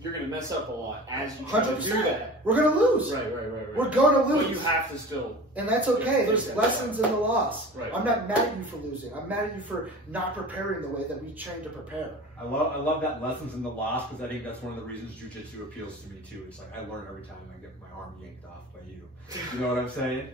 You're gonna mess up a lot as you try to do that. We're gonna lose. Right. We're gonna lose. But you have to still. And that's okay. There's lessons in the loss. Right. I'm not mad at you for losing. I'm mad at you for not preparing the way that we trained to prepare. I love that lessons in the loss, because I think that's one of the reasons jiu-jitsu appeals to me too. It's like I learn every time I get my arm yanked off by you. You know what I'm saying?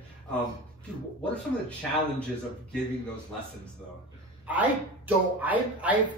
Dude, what are some of the challenges of giving those lessons though?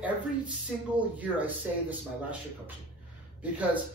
Every single year I say this is my last year coaching. Because,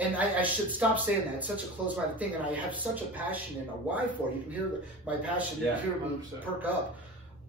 and I should stop saying that. It's such a close-minded thing, and I have such a passion and a why for it. You can hear my passion. You can hear me 100%. Perk up.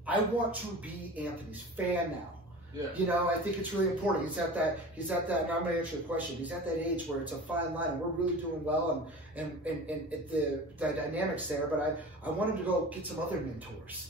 I want to be Anthony's fan now. Yeah. You know, I think it's really important. He's at that, now I'm going to answer the question. He's at that age where it's a fine line, and we're really doing well, and the dynamics there, but I want him to go get some other mentors.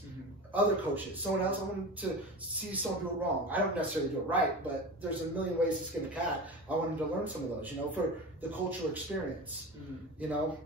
Other coaches, someone else. I want him to see someone do it wrong. I don't necessarily do it right, but there's a million ways to skin a cat. I want him to learn some of those, you know, for the cultural experience, you know.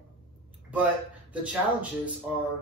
But the challenges are,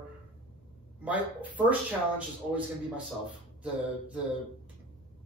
my first challenge is always going to be myself.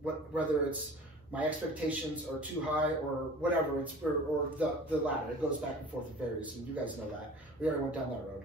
whether it's my expectations are too high or whatever, or the latter. It goes back and forth with varies, and you guys know that. We already went down that road.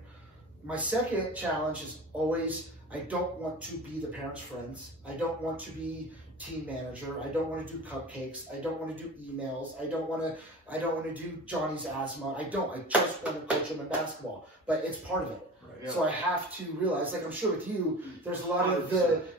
My second challenge is always, I don't want to be the parents' friends. I don't want to be team manager. I don't want to do cupcakes. I don't want to do emails. I don't want to do Johnny's asthma. I just want to coach him in basketball. But it's part of it. Right, yeah. So I have to realize, like I'm sure with you, there's a lot of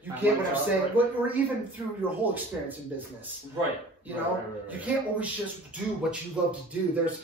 you get what I'm saying, right. Or even through your whole experience in business. Right. You know, right. You can't always just do what you love to do. There's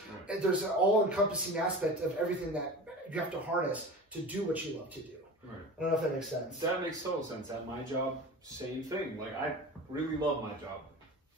an all-encompassing aspect of everything that you have to harness to do what you love to do. Right. I don't know if that makes sense. That makes total sense. At my job, same thing. Like, I really love my job.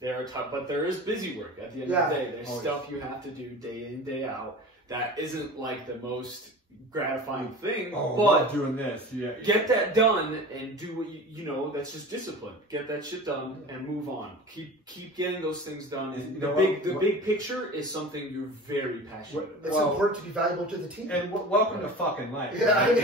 But there is busy work at the end of the day. There's stuff you have to do day in, day out that isn't like the most gratifying thing. But doing this, get that done and do what you know. That's just discipline. Get that shit done and move on. Keep getting those things done. And the big picture is something you're very passionate about. It's important to be valuable to the team. And welcome to fucking life. Yeah, right?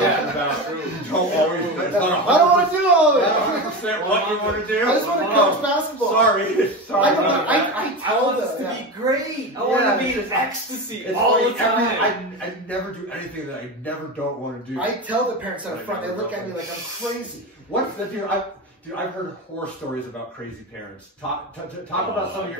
Don't always. I don't want to do all of it. 100% what you want to do. I just want to coach basketball. Sorry. I want this to be great. I want to be in ecstasy all the time. I never do anything that I never don't want to do. I tell the parents up front, they look at me like I'm crazy. What's the deal? I've heard horror stories about crazy parents. Talk about some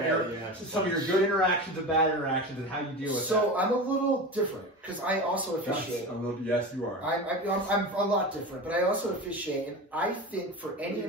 of your good interactions and bad interactions and how you deal with that. So I'm a little different because I also officiate. Yes, you are. I'm a lot different, but I also officiate, and I think for any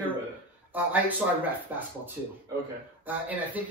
so I ref basketball too. Okay. And I think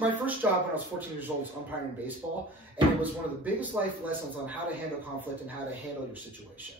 my first job when I was 14 years old was umpiring baseball, and it was one of the biggest life lessons on how to handle conflict and how to handle your situation.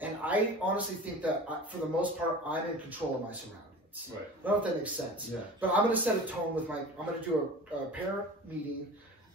And I honestly think that for the most part, I'm in control of my surroundings. Right. I don't know if that makes sense. Yeah. But I'm going to set a tone with I'm going to do a parent meeting,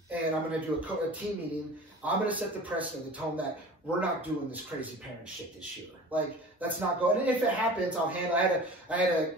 and I'm going to do a team meeting. I'm going to set the precedent, the tone that we're not doing this crazy parent shit this year. Like, that's not going. And if it happens, I'll handle. I had a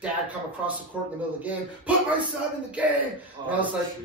dad come across the court in the middle of the game, put my son in the game. And I was like,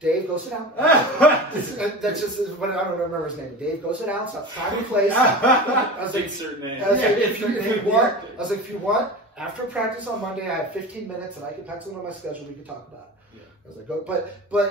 Dave, go sit down. That's just what I don't remember his name. Dave, go sit down. Stop trying to place. I was like, certain name. I was like, if you want, after practice on Monday, I have 15 minutes and I can pencil it on my schedule. We can talk about it. I was like, go, but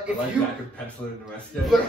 if I could pencil it into my schedule.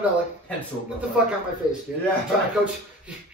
No, like pencil. Get the fuck out my face, dude. Yeah. I'm trying to coach.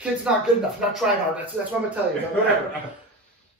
Kid's not good enough. Not trying hard. That's what I'm gonna tell you. But whatever.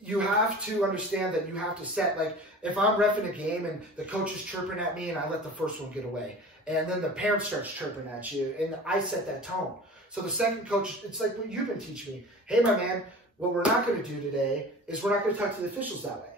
You have to understand that you have to set, like, if I'm reffing a game and the coach is chirping at me and I let the first one get away, and then the parent starts chirping at you, and I set that tone. So the second coach, it's like what you've been teaching me. Hey, my man, what we're not going to do today is we're not going to talk to the officials that way.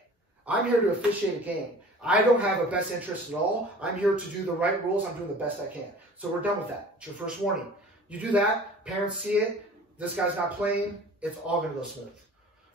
I'm here to officiate a game. I don't have a best interest at all. I'm here to do the right rules. I'm doing the best I can. So we're done with that. It's your first warning. You do that, parents see it, this guy's not playing, it's all going to go smooth.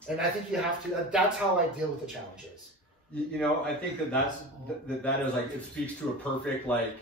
And I think you have to, that's how I deal with the challenges. You know, I think that is like, it speaks to a perfect, like,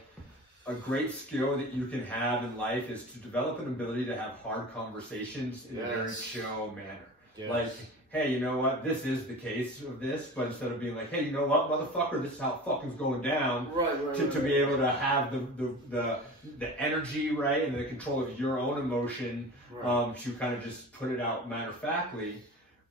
a great skill that you can have in life is to develop an ability to have hard conversations in a very chill manner. Yes. Like, hey, you know what? This is the case of this, but instead of being like, hey, you know what, motherfucker, this is how fucking's going down. To be able to have the energy, right, and the control of your own emotion, to kind of just put it out matter-of-factly,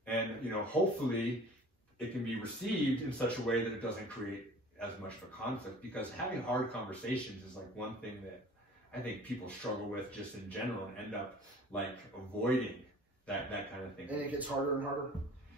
and you know, hopefully, it can be received in such a way that it doesn't create as much of a conflict. Because having hard conversations is like one thing that I think people struggle with just in general and end up like avoiding. That kind of thing. And it gets harder and harder.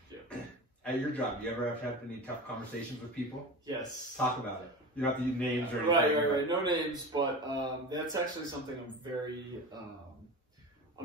Yeah. At your job, do you ever have any tough conversations with people? Yes. Talk about it. You don't have to use names or anything. Right. No names, but that's actually something I'm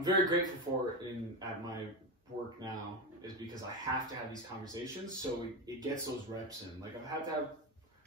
very grateful for at my work now, is because I have to have these conversations, so it gets those reps in. Like, I've had to have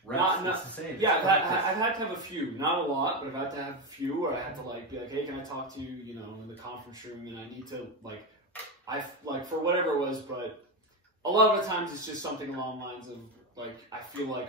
reps. Not the same. Yeah, I've had to have a few, not a lot, but I've had to have a few where I had to like be like, hey, can I talk to you, you know, in the conference room, and I need to like for whatever it was, but a lot of the times it's just something along the lines of like, I feel like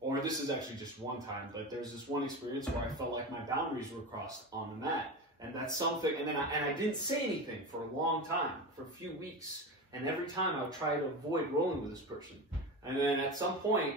or this is actually just one time, but there's this one experience where I felt like my boundaries were crossed on the mat. And that's something, and I didn't say anything for a long time, for a few weeks. And every time I would try to avoid rolling with this person. And then at some point,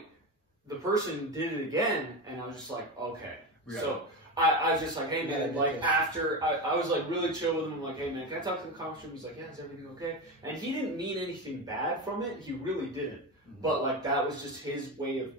the person did it again, and I was just like, okay. Yeah. So I was just like, hey man, like after I was like really chill with him. I'm like, hey man, can I talk to the conference room? He's like, yeah, is everything okay? And he didn't mean anything bad from it. He really didn't. But like that was just his way of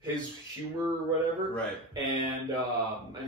his humor or whatever, right? And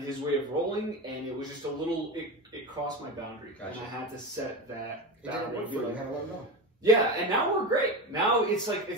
his way of rolling, and it was just a little. It crossed my boundary, and I had to set that boundary. I gotta let him know. Yeah, and now we're great. Now it's like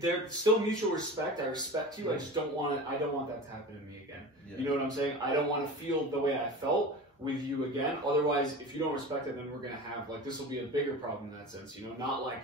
there's still mutual respect. I respect you. I just don't want that to happen to me again. Yeah. You know what I'm saying? I don't want to feel the way I felt with you again. Otherwise, if you don't respect it, then we're gonna have this will be a bigger problem in that sense. You know, not like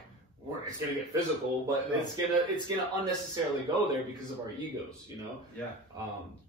it's gonna get physical, but it's gonna unnecessarily go there because of our egos. You know? Yeah.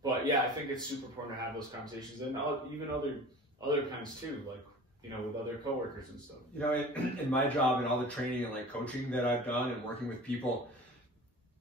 But yeah, I think it's super important to have those conversations, and even other kinds too, like. You know, with other coworkers and stuff. You know, in my job and all the training and like coaching that I've done and working with people,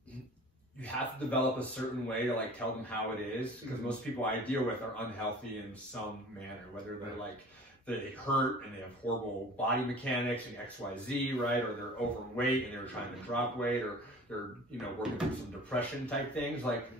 you have to develop a certain way to like tell them how it is, because most people I deal with are unhealthy in some manner, whether they're like they hurt and they have horrible body mechanics and XYZ, right? Or they're overweight and they're trying to drop weight, or they're, you know, working through some depression type things. Like,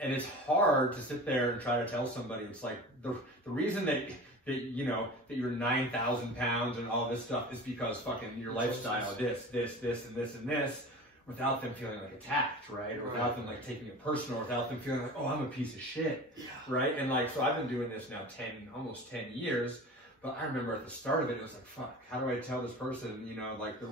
and it's hard to sit there and try to tell somebody. It's like the reason that you know, that you're 9,000 pounds and all this stuff is because fucking your lifestyle, this, and this, without them feeling like attacked, right? Or without them like taking it personal, without them feeling like, oh, I'm a piece of shit, right? And like, so I've been doing this now almost 10 years, but I remember at the start of it, it was like, fuck, how do I tell this person, you know, like the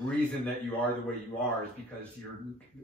reason that you are the way you are is because you're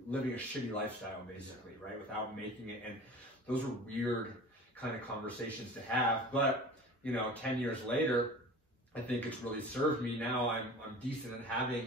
living a shitty lifestyle, basically, right? Without making it, and those were weird kind of conversations to have, but you know, 10 years later, I think it's really served me. Now I'm decent at having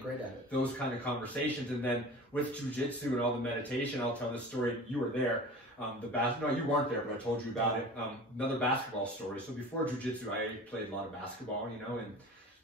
those kind of conversations. And then with jiu-jitsu and all the meditation, I'll tell this story. You were there. No, you weren't there, but I told you about it. Another basketball story. So before jiu-jitsu, I played a lot of basketball, you know, and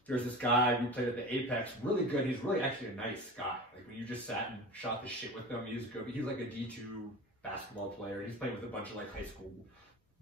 there's this guy who played at the Apex, really good. He's really actually a nice guy. Like when you just sat and shot the shit with him, he was good. He's like a D2 basketball player. He's playing with a bunch of like high school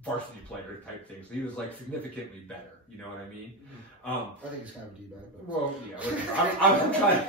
varsity player type things. So he was like significantly better. You know what I mean? I think he's kind of a D-bag. Well, yeah. I'm trying.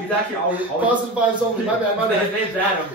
He's actually always positive vibes only. My bad. His name's Adam.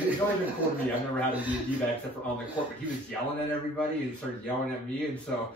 He's only been cool to me. I've never had him be a D-bag except for on the court. But he was yelling at everybody, and he started yelling at me, and so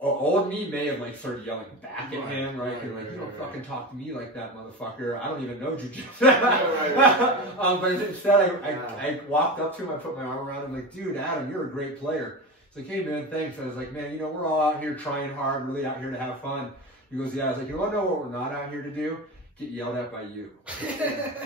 old me may have like started yelling back at him, right? You're like, you don't fucking talk to me like that, motherfucker. I don't even know jiu-jitsu. But instead, I walked up to him, I put my arm around him, like, dude, Adam, you're a great player. He's like, hey man, thanks. I was like, man, you know, we're all out here trying hard, really out here to have fun. He goes, yeah. I was like, you want to know what we're not out here to do? Get yelled at by you.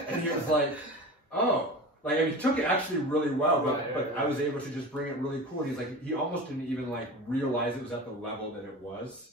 And he was like, oh. Like, I mean, he took it actually really well, but I was able to just bring it really cool. And he's like, he almost didn't even like realize it was at the level that it was.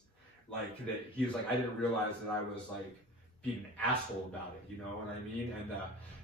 Like, that he was like, I didn't realize that I was like being an asshole about it, you know what I mean? And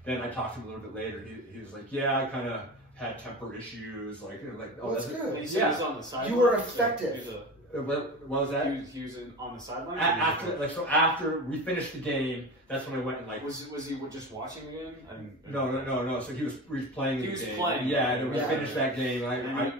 then I talked to him a little bit later. He was like, yeah, I kind of had temper issues. Like, oh, that's good. He was on the sideline. You were effective. What was that? He was on the sideline. After we finished the game, that's when I went and like. Was he just watching the game? No. So he was playing. He was playing. Yeah, and we finished that game. And I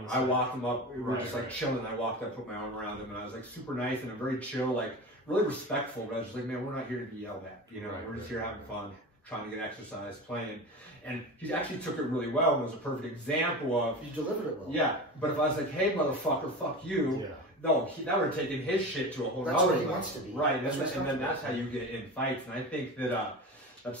side. Walked him up. We were just like chilling. I walked up, put my arm around him, and I was like super nice and I'm very chill, like really respectful. But I was just like, man, we're not here to be yelled at. You know, we're just here having fun, trying to get exercise, playing. And he actually took it really well, and it was a perfect example of. You delivered it well. Yeah, but if I was like, hey, motherfucker, fuck you. Yeah. No, that would have taken his shit to a whole other level. That's what he wants to be. Right, and then that's how you get in fights. And I think that that's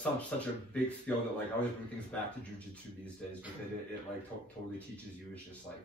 such a big skill that like I always bring things back to jiu-jitsu these days, because it like totally teaches you. It's just like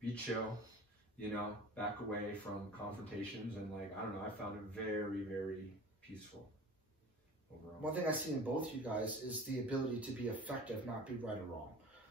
be chill, you know, back away from confrontations, and like I don't know, I found it very, very peaceful overall. One thing I see in both you guys is the ability to be effective, not be right or wrong.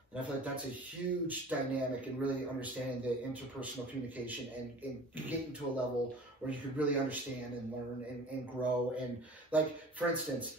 And I feel like that's a huge dynamic in really understanding the interpersonal communication and getting to a level where you could really understand and learn and grow. And like, for instance,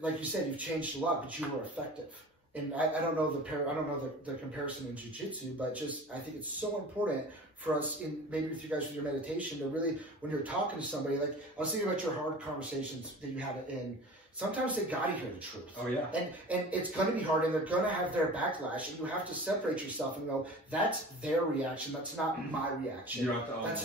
like you said, you've changed a lot, but you were effective. And I don't know the comparison in jiu-jitsu, but just I think it's so important for us, maybe with you guys with your meditation, to really, when you're talking to somebody, like I was thinking about your hard conversations that you had in. Sometimes they gotta hear the truth. Oh yeah. And it's gonna be hard, and they're gonna have their backlash, and you have to separate yourself and go, that's their reaction, that's not my reaction. That's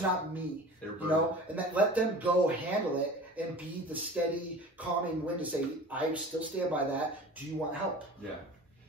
not me. You know? And let them go handle it and be the steady, calming wind to say, I still stand by that. Do you want help? Yeah.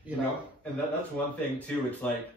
You know? And that's one thing too. It's like,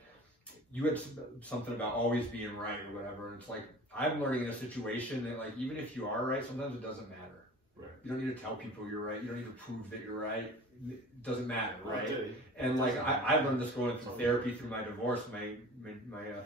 you had something about always being right or whatever. And it's like, I'm learning in a situation that like, even if you are right, sometimes it doesn't matter. Right. You don't need to tell people you're right. You don't need to prove that you're right. It doesn't matter, right? And like, I learned this going through therapy, through my divorce, my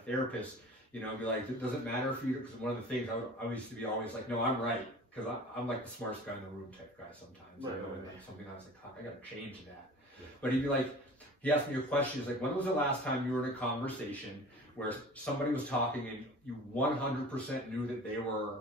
therapist, you know, be like, it doesn't matter if you, because one of the things I used to be always like, no, I'm right. Because I'm like the smartest guy in the room type guy sometimes. Right. You know, and like something I was like, I got to change that. Yeah. But he'd be like, he asked me a question. He's like, when was the last time you were in a conversation where somebody was talking and you 100% knew that they were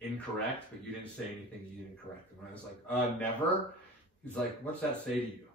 incorrect, but you didn't say anything you didn't correct them? And I was like, never. He's like, what's that say to you?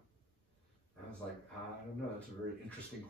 And I was like, I don't know. That's a very interesting,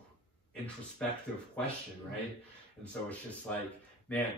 introspective question, right? And so it's just like, man,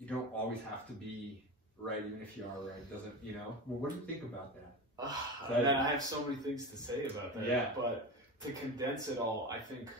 you don't always have to be right, even if you are right. It doesn't, you know? Well, what do you think about that? Man, I have so many things to say about that. Yeah. But to condense it all, I think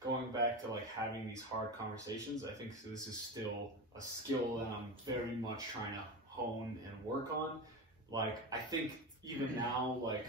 going back to like having these hard conversations, I think this is still a skill that I'm very much trying to hone and work on. Like, I think even now, like,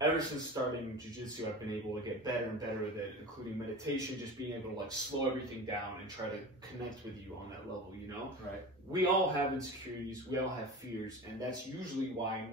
ever since starting jiu-jitsu, I've been able to get better and better with it, including meditation, just being able to like slow everything down and try to connect with you on that level, you know? Right. We all have insecurities, we all have fears, and that's usually why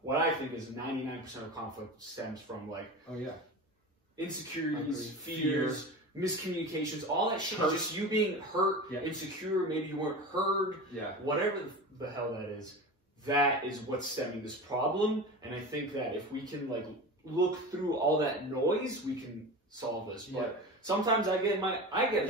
what I think is 99% of conflict stems from like insecurities, fears, miscommunications, all that shit. Just you being hurt, insecure, maybe you weren't heard, whatever the hell that is. That is what's stemming this problem, and I think that if we can like look through all that noise, we can solve this. But sometimes I get sometimes I get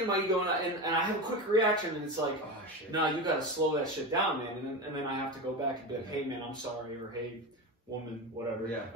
in my ego and I have a quick reaction, and it's like, oh shit, no, you gotta slow that shit down, man. And then I have to go back and be like, hey man, I'm sorry, or hey woman, whatever. Yeah.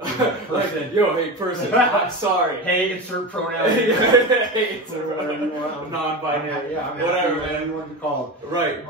Person. Yo, hey person, I'm sorry. Hey, insert pronoun. Hey, insert pronoun. Non-binary. Yeah, I'm whatever, happy, man. You want to be called. Right,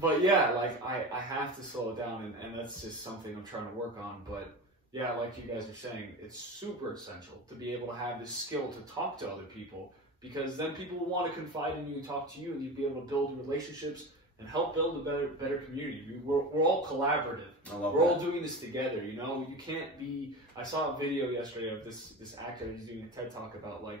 but yeah, like I have to slow it down, and that's just something I'm trying to work on. But yeah, like you guys are saying, it's super essential to be able to have this skill to talk to other people, because then people will want to confide in you and talk to you, and you'll be able to build relationships and help build a better community. We're all collaborative. We're all doing this together, you know? You can't be... I saw a video yesterday of this actor who's doing a TED Talk about like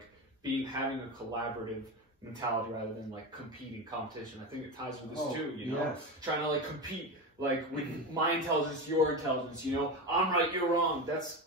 having a collaborative mentality rather than like competing, competition. I think it ties with this too, you know? Yes. Trying to like compete, like with my intelligence, your intelligence, you know? I'm right, you're wrong. That's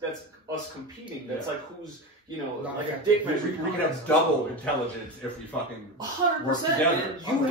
us competing. That's like who's... You know, like a dick measure. We can have double intelligence if we fucking 100%, work together. Man. You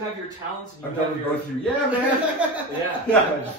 have your talents and you have your... both of you. Yeah, man. Yeah.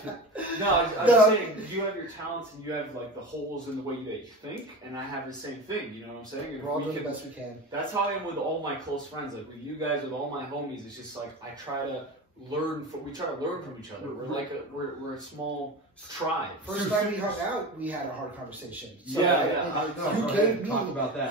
No, I'm just saying, you have your talents and you have like the holes in the way that you think, and I have the same thing, you know what I'm saying? We're all doing the best we can. That's how I am with all my close friends, like with you guys, with all my homies. It's just like, I try to learn from each other. We're like we're a small tribe. First time we hung out, we had a hard conversation. So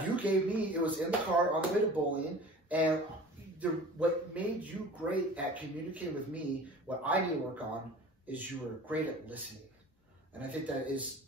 you gave me, it was in the car on the way to bowling, and what made you great at communicating with me, what I need to work on, is you were great at listening. And I think that is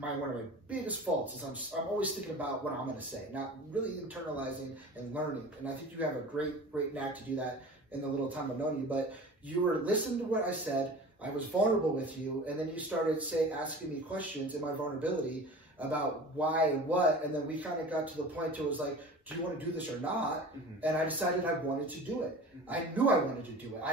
one of my biggest faults, is I'm always thinking about what I'm going to say, not really internalizing and learning. And I think you have a great knack to do that in the little time I've known you. But you were listening to what I said, I was vulnerable with you, and then you started asking me questions in my vulnerability about why and what, and then we kind of got to the point where it was like, do you want to do this or not? And I decided I wanted to do it. I knew I wanted to do it. I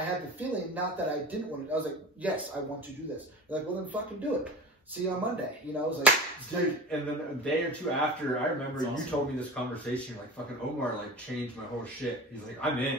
had the feeling, not that I didn't want to. I was like, yes, I want to do this. They're like, well, then fucking do it. See you on Monday. You know, I was like, dude. And then a day or two after, I remember you told me this conversation, like fucking Omar, like changed my whole shit. He's like, I'm in.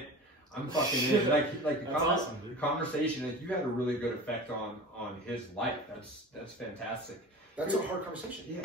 I'm fucking in. Like the conversation, like you had a really good effect on his life. That's fantastic. That's a hard conversation.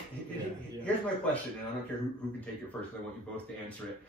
Here's my question, and I don't care who can take it first, but I want you both to answer it.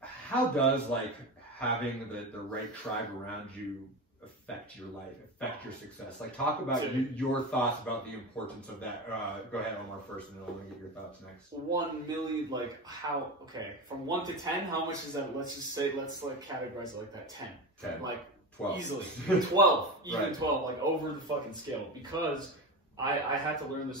How does like having the right tribe around you affect your life, affect your success? Like talk about your thoughts about the importance of that. Go ahead, Omar, first, and then I want to get your thoughts next. 1 million, like how, okay, from 1 to 10, how much is that? Let's like categorize it like that, 10. 10. Like 12. Easily. 12. Even 12, like over the fucking scale. Because I had to learn this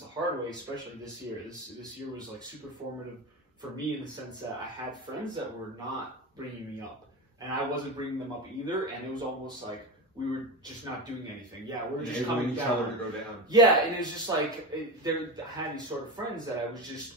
the hard way, especially this year. This year was like super formative for me in the sense that I had friends that were not bringing me up. And I wasn't bringing them up either. And it was almost like we were just not doing anything. Yeah, we were just enabling coming each down. other to go down. Yeah, and it's just like I had these sort of friends that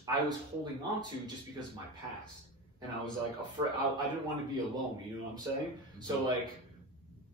I was holding on to just because of my past, and I was like afraid. I didn't want to be alone. You know what I'm saying? Mm-hmm. So like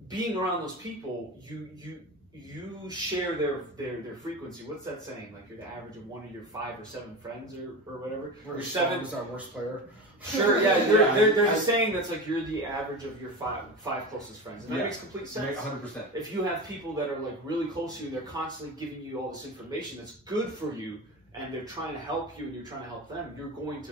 being around those people, you share their frequency. What's that saying? Like you're the average of one of your 5 or 7 friends or whatever. Your 7 is our worst player. Sure, yeah. There's a saying that's like you're the average of your five closest friends, and that makes complete sense. 100%. If you have people that are like really close to you, they're constantly giving you all this information that's good for you, and they're trying to help you, and you're trying to help them, you're going to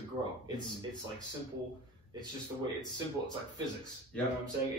grow. It's like simple. It's just the way it's simple. It's like physics. You know what I'm saying?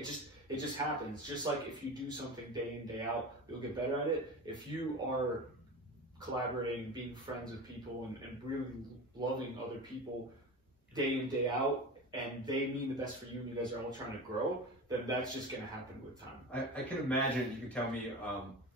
It just happens. Just like if you do something day in, day out, you'll get better at it. If you are collaborating, being friends with people, and really loving other people day in, day out, and they mean the best for you, and you guys are all trying to grow, then that's just going to happen with time. I can imagine, you can tell me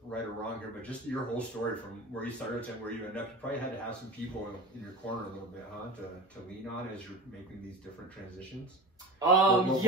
right or wrong here, but just your whole story from where you started to where you ended up, you probably had to have some people in your corner a little bit, huh, to lean on as you're making these different transitions? What was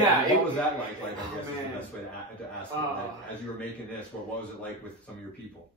that like? Like, I guess is the best way to ask it. Like, as you were making this, what was it like with some of your people?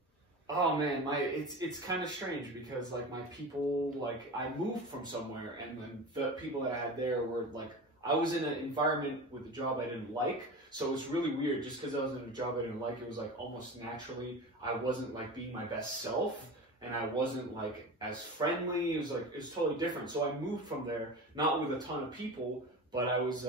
Oh man, it's kind of strange because like my people, like I moved from somewhere, and then the people that I had there were like, I was in an environment with a job I didn't like, so it was really weird. Just because I was in a job I didn't like, it was like almost naturally I wasn't like being my best self, and I wasn't like as friendly. It was like it's totally different. So I moved from there, not with a ton of people, but I was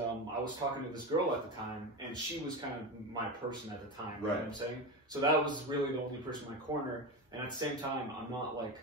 talking to this girl at the time, and she was kind of my person at the time. You know what I'm saying? So that was really the only person in my corner, and at the same time, I'm not like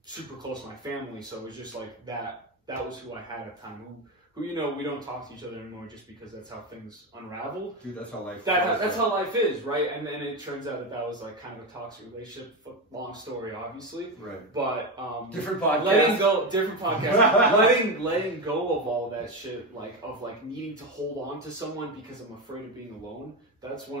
super close to my family, so it was just like that was who I had at the time. Who you know, we don't talk to each other anymore just because that's how things unravel. Dude, that's how life. That's how life is, right? And then it turns out that was like kind of a toxic relationship. Long story, obviously. Right. But different podcast. Different podcast. letting go of all that shit, like of like needing to hold on to someone because I'm afraid of being alone. That's one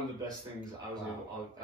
of the best things I've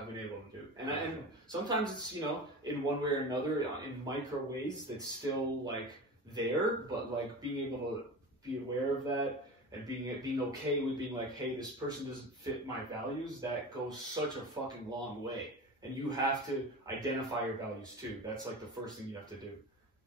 been able to do. And sometimes it's, you know, in one way or another, in micro ways that's still like there, but like being able to be aware of that and being okay with being like, hey, this person doesn't fit my values, that goes such a fucking long way. And you have to identify your values too. That's like the first thing you have to do.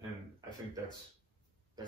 And I think that's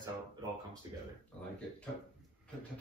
how it all comes together. I like it.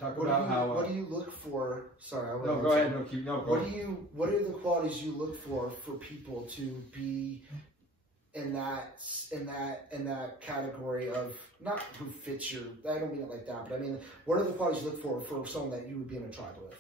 Talk about how. What do you look for? Sorry, go ahead. What are the qualities you look for people to be in that category of, not who fits your? I don't mean it like that, but I mean, what are the qualities you look for someone that you would be in a tribe with?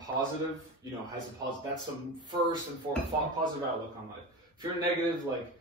Positive. You know, has a positive. That's the first and foremost positive outlook on life. If you're negative, like.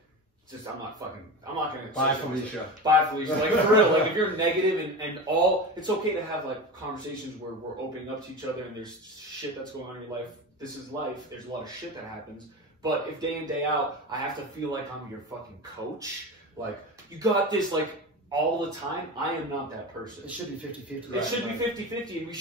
I'm not gonna. Bye, Felicia. Like for real, like if you're negative and all, it's okay to have like conversations where we're opening up to each other and there's shit that's going on in your life. This is life. There's a lot of shit that happens. But if day in, day out, I have to feel like I'm your fucking coach, like you got this, like all the time, I am not that person. It should be 50-50. It should be 50-50, and you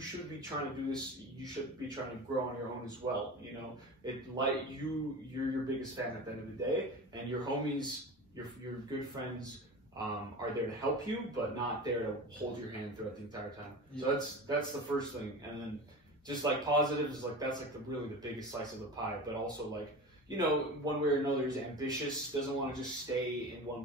should be trying to do this. You should be trying to grow on your own as well. You know, you're your biggest fan at the end of the day, and your homies, your good friends, are there to help you, but not there to hold your hand throughout the entire time. Yeah. So that's the first thing, and then just like positive is like that's like really the biggest slice of the pie, but also like, you know, one way or another is ambitious, doesn't want to just stay in one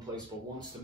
place, but wants to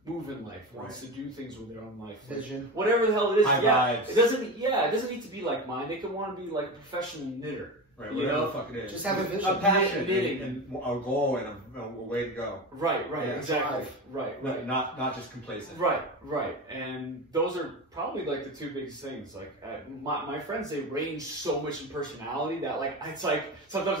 move in life, wants to do things with their own life, vision, whatever the hell it is. Vibes. It doesn't need to be like mine. It can want to be like a professional knitter. Right, whatever the fuck it is. Just have a vision, a passion, and a goal, and a way to go. Right, exactly. Right. Not just complacent. Right. And those are probably like the two biggest things. Like my friends, they range so much in personality that like it's like sometimes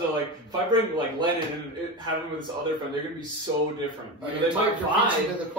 they're like, if I bring like Lennon and have him with this other friend, they're gonna be so different. You know, they might vibe.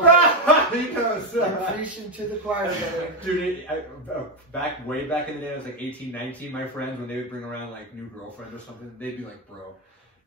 Preaching to the choir, dude. Way back in the day, I was like 18, 19. My friends, when they would bring around like new girlfriends or something, they'd be like, bro,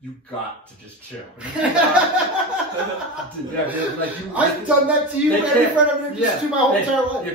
you got to just chill. I've done that to you. Every friend I've introduced to my whole entire life.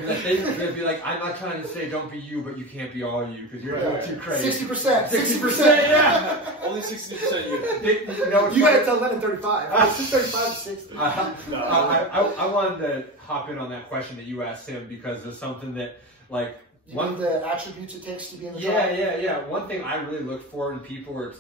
They'd be like, I'm not trying to say don't be you, but you can't be all you because you're too crazy. 60%. Yeah. Only 60% you. You gotta tell Lennon 35. 35 to 60. I wanted to hop in on that question that you asked him because it's something that like the attributes it takes to be in the tribe? Yeah. One thing I really look for in people is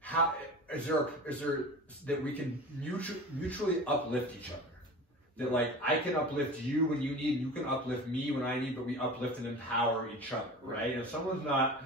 how is there that we can mutually uplift each other. That like I can uplift you when you need, you can uplift me when I need, but we uplift and empower each other, right? And if someone's not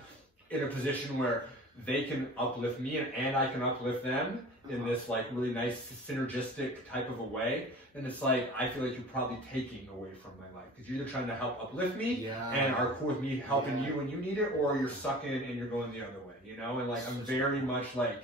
in a position where they can uplift me and I can uplift them in this like really nice synergistic type of a way, then it's like I feel like you're probably taking away from my life because you're either trying to help uplift me and are cool with me helping you when you need it, or you're sucking and you're going the other way, you know? And like I'm very much like,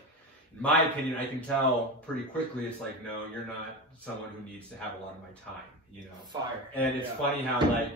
in my opinion, I can tell pretty quickly. It's like, no, you're not someone who needs to have a lot of my time, you know. Fire. And it's funny how like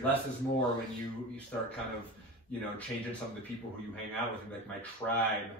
less is more when you start kind of, you know, changing some of the people who you hang out with. And like my tribe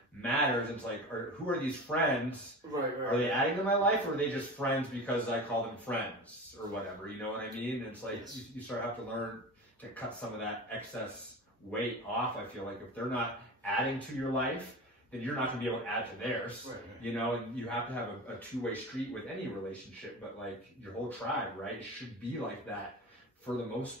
matters. It's like, who are these friends? Right. Are they adding to my life, or are they just friends because I call them friends or whatever? You know what I mean? And it's like you start to have to learn to cut some of that excess weight off. I feel like if they're not adding to your life, then you're not going to be able to add to theirs, you know, and you have to have a two-way street with any relationship, but like your whole tribe, right? It should be like that for the most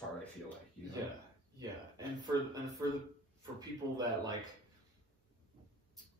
part, I feel like, you know? Yeah. And for people that like,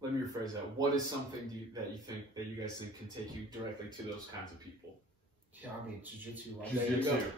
let me rephrase that. What is something that you guys think can take you directly to those kinds of people? Yeah, I mean, jiu-jitsu.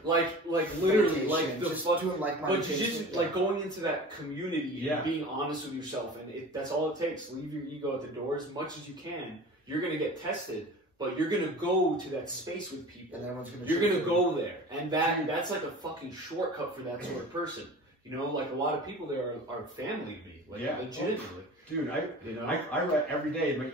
Like literally, like the doing but jiu-jitsu, like going into that community and being honest with yourself, and that's all it takes. Leave your ego at the door as much as you can. You're gonna get tested, but you're gonna go to that space with people. And everyone's you're gonna go there, and that's like a fucking shortcut for that sort of person. You know, like a lot of people there are family to me, like legitimately. Dude, I read every day my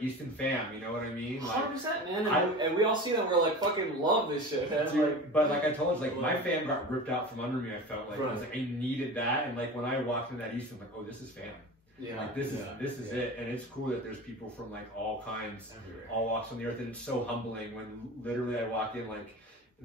Easton fam, you know what I mean? 100%, man. And we all see that, we're like, fucking love this shit, man. Dude, like, but like I told you, like my fam got ripped out from under me, I felt like. I was like, I needed that. And like when I walked in that Easton, I'm like, oh, this is family. Yeah. Like this is it. And it's cool that there's people from like all kinds, all walks on the earth. And it's so humbling when literally I walk in, like,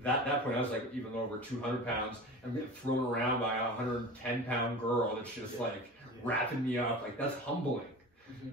that point I was like even over 200 pounds and getting thrown around by a 110-pound girl that's just like wrapping me up. Like that's humbling.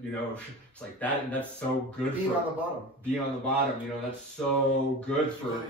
You know, it's like that, and that's so good being on the bottom. Being on the bottom, you know, that's so good for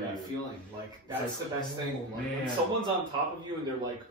that feeling. Like that's like, the best thing. Oh, man. When someone's on top of you and they're like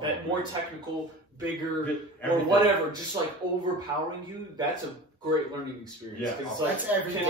that more technical, bigger, or whatever, just like overpowering you. That's a great learning experience. Yeah, it's like, that's every day.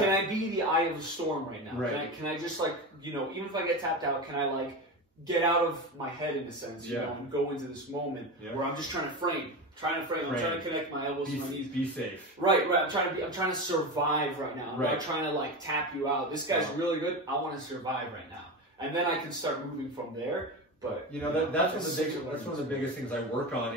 Can I be the eye of the storm right now? Right. Can I just like, you know, even if I get tapped out, can I like get out of my head in a sense, you know, and go into this moment where I'm just trying to frame. I'm trying to connect my elbows to my knees. Be safe. Right. I'm trying to survive right now. I'm not trying to like tap you out. This guy's really good. I want to survive right now. And then I can start moving from there. But you know, that's one of the biggest things I work on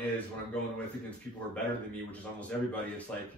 is when I'm going against people who are better than me, which is almost everybody. It's like,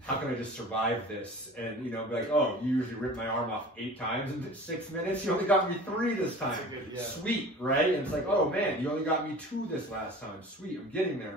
how can I just survive this? And, you know, be like, oh, you usually rip my arm off 8 times in 6 minutes. You only got me 3 this time. Sweet, right? And it's like, oh, man, you only got me 2 this last time. Sweet, I'm getting there.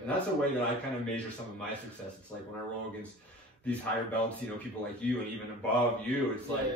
And that's a way that I kind of measure some of my success. It's like when I roll against these higher belts, you know, people like you and even above you, it's like,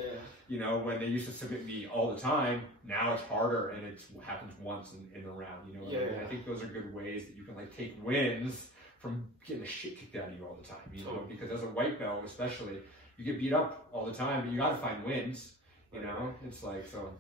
you know, when they used to submit me all the time, now it's harder and it happens once in the round, you know? And I think those are good ways that you can, like, take wins from getting the shit kicked out of you all the time, you know, because as a white belt, especially, you get beat up all the time, but you got to find wins, you know. It's like, so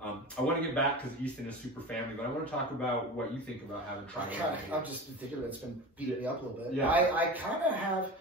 I want to get back because Easton is super family, but I want to talk about what you think about having tribal. I've just been thinking it's been beating me up a little bit. Yeah. I kind of have,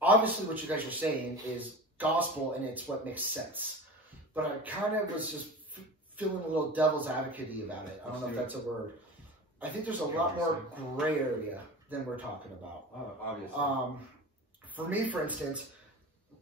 obviously what you guys are saying is gospel and it's what makes sense, but I kind of was just feeling a little devil's advocate-y about it. I don't know if that's a word. I think there's a lot more gray area than we're talking about. Obviously. For me, for instance,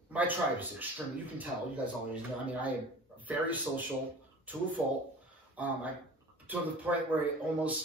my tribe is extremely, you can tell, you guys always know, I mean, I am very social to a fault. To the point where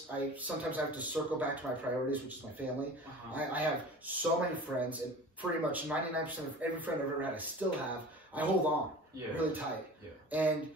I sometimes have to circle back to my priorities, which is my family. I have so many friends, and pretty much 99% of every friend I've ever had, I still have. I hold on really tight. And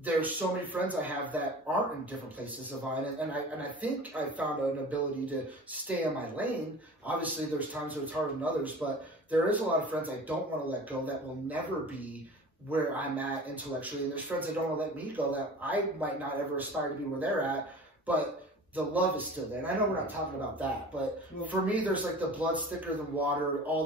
there's so many friends I have that aren't in different places of mine, and I think I found an ability to stay in my lane. Obviously, there's times where it's harder than others, but there is a lot of friends I don't want to let go that will never be where I'm at intellectually, and there's friends I don't want to let me go that I might not ever aspire to be where they're at, but the love is still there. And I know we're not talking about that, but for me, there's like the blood's thicker than water, all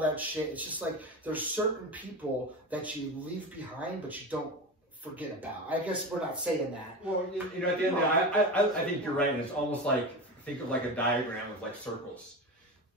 that shit. It's just like there's certain people that you leave behind, but you don't forget about. I guess we're not saying that. Well, you know, at the end of the day, I think you're right. And it's almost like, think of like a diagram of like circles.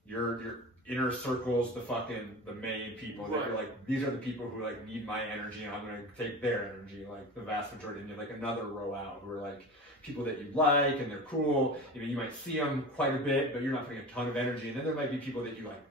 Your inner circles, the main people that you're like, these are the people who like need my energy and I'm going to take their energy, like the vast majority. And you have like another row out who are like people that you like and they're cool. You know, you might see them quite a bit, but you're not putting a ton of energy. And then there might be people that you like,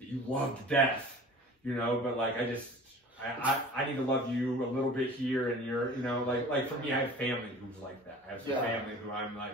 that you love to death, you know, but like, I need to love you a little bit here and you're, you know, like for me, I have family who's like that. I have some family who I'm like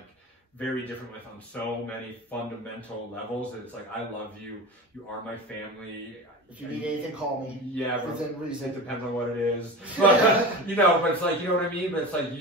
very different with on so many fundamental levels that it's like, I love you. You are my family. If you need anything, call me. Yeah, but within reason. It depends on what it is. But, you know, but it's like, you know what I mean? But it's like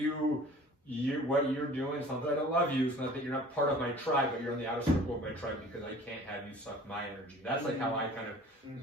what you're doing, it's not that I don't love you. It's not that you're not part of my tribe, but you're on the outer circle of my tribe because I can't have you suck my energy. That's like how I kind of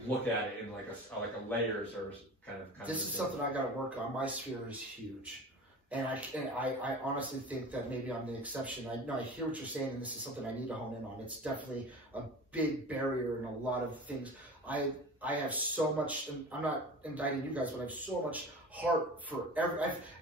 look at it in like a layers or kind of. This is something I got to work on. My sphere is huge. And I honestly think that maybe I'm the exception. I hear what you're saying, and this is something I need to hone in on. It's definitely a big barrier in a lot of things. I have so much, and I'm not indicting you guys, but I have so much heart for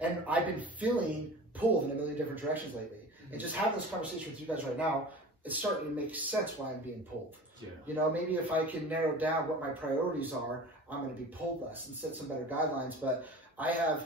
and I've been feeling pulled in a million different directions lately. And just having this conversation with you guys right now, it's starting to make sense why I'm being pulled. Yeah. You know, maybe if I can narrow down what my priorities are, I'm going to be pulled less and set some better guidelines. But I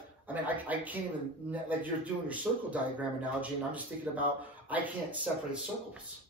can't even, like you're doing your circle diagram analogy, and I'm just thinking about, I can't separate circles.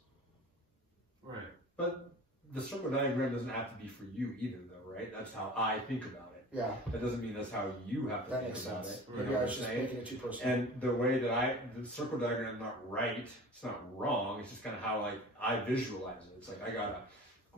Right. But the circle diagram doesn't have to be for you either, though, right? That's how I think about it. Yeah. That doesn't mean that's how you have to think about it. Maybe I was just making it too personal. And the way that the circle diagram is not right, it's not wrong, it's just kind of how like I visualize it. It's like I got a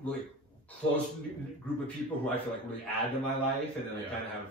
really close group of people who I feel like really add to my life, and then I kind of have,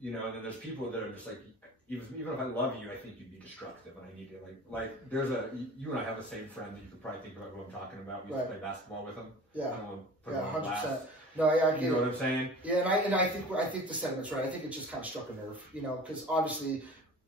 you know, and then there's people that are just like, even if I love you, I think you'd be destructive, and I need to like there's you and I have the same friend that you could probably think about who I'm talking about. We used to play basketball with him. Yeah. I don't want to put him on 100%. No, I get you know what I'm saying? Yeah, and I think the sentiment's right. I think it just kind of struck a nerve, you know, because obviously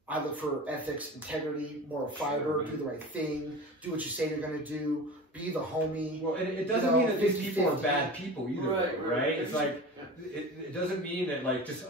I look for ethics, integrity, moral fiber, do the right thing, do what you say you're going to do, be the homie. Well, it doesn't mean that these people are bad people either, right? It's like, it doesn't mean that like just,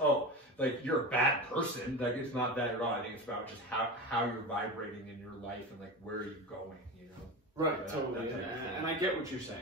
like you're a bad person. Like it's not that at all. I think it's about just how you're vibrating in your life and like where are you going, you know? Right, totally. And I get what you're saying.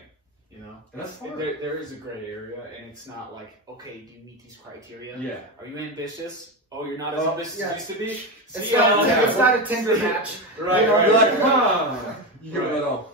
You know, and that's hard. There is a gray area, and it's not like, okay, do you meet these criteria? Yeah. Are you ambitious? Oh, you're not as ambitious as you used to be? It's not a Tinder match. Right, you know, right. You're like, huh. You give it a little,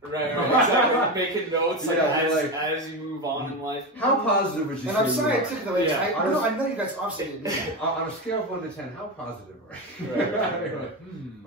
Right, exactly. Making notes as you move on in life. How positive would you say? And I'm sorry I took the way. I know you guys obviously on a scale of 1 to 10, how positive are you? Right.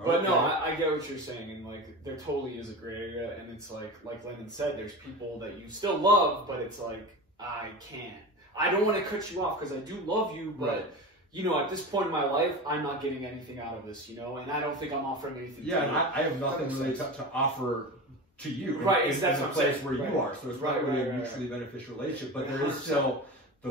But no, I get what you're saying, and like there totally is a gray area, and it's like Lennon said, there's people that you still love, but it's like I can't. I don't want to cut you off because I do love you, but you know, at this point in my life, I'm not getting anything out of this, you know, and I don't think I'm offering anything. Yeah, to you. I have nothing really to offer to you, right? In the place where you are, so it's not really a mutually beneficial relationship. But there is still the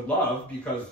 love, because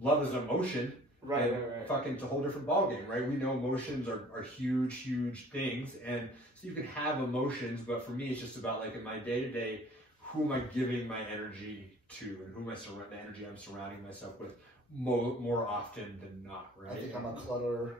love is emotion. Right. Fucking, it's a whole different ballgame, right? We know emotions are huge things, and so you can have emotions, but for me, it's just about like in my day to day, who am I giving my energy to, and who am the energy I'm surrounding myself with more often than not, right? I think I'm a clutterer.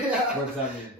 Yeah. What does that mean?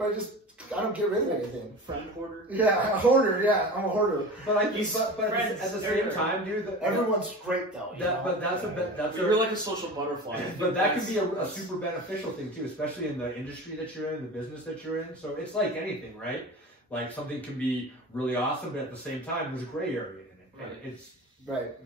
I don't get rid of anything. Friend hoarder? Yeah, a hoarder, yeah. I'm a hoarder. But at the same time, dude, everyone's great though. You're like a social butterfly. But that could be a super beneficial thing too, especially in the industry that you're in, the business that you're in. So it's like anything, right? Like something can be really awesome, but at the same time, there's a gray area in it. And it's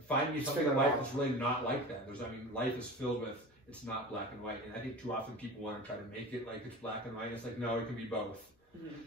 find me something in life that's really not like that. Life is filled with, it's not black and white. And I think too often people want to try to make it like it's black and white. It's like, no, it can be both.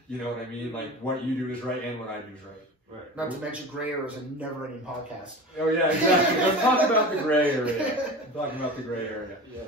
You know what I mean? Like what you do is right and what I do is right. Not to mention gray area is a never-ending podcast. Oh yeah, exactly. Let's talk about the gray area. Talking about the gray area. Yeah.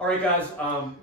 All right, guys.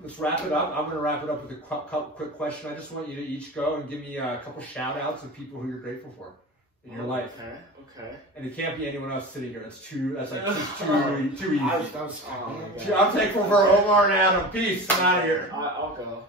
Let's wrap it up. I'm going to wrap it up with a quick question. I just want you to each go and give me a couple shout-outs of people who you're grateful for in your life. Okay. And it can't be anyone else sitting here. That's too easy. I'm thankful for Omar and Adam. Peace. I'm out of here. I'll go.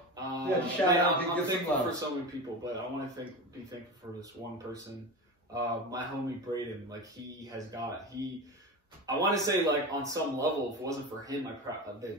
Shout out. I'm thankful for so many people, but I want to be thankful for this one person. My homie Braden, like he I want to say, like, on some level, if it wasn't for him,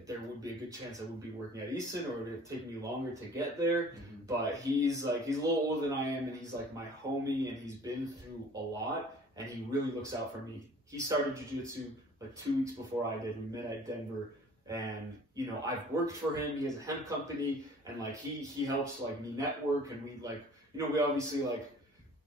there would be a good chance I would be working at Easton, or it would take me longer to get there. But he's a little older than I am, and he's like my homie, and he's been through a lot, and he really looks out for me. He started jiu-jitsu like 2 weeks before I did. We met at Denver, and you know, I've worked for him. He has a hemp company, and like he helps like me network, and we like, you know, we obviously like,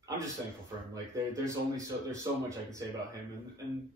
I'm just thankful for him. Like there's so much I can say about him, and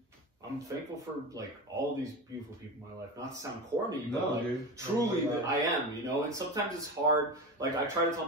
I'm thankful for like all these beautiful people in my life. Not to sound corny, but like, dude. truly that I am, you know. And sometimes it's hard. Like I try to tell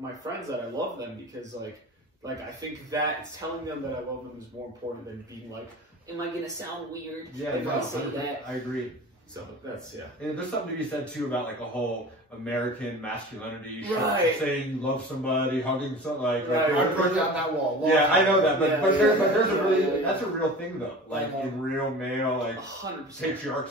my friends that I love them, because like I think that it's telling them that I love them is more important than being like, am I gonna sound weird? Yeah, if I say that? I agree. So that's And there's something to be said too about like a whole American masculinity, right? Saying you love somebody, hugging something like. Right. I broke down that wall. Yeah, I know that, but there's a really yeah. that's a real thing though. Like in real male, like 100%. patriarch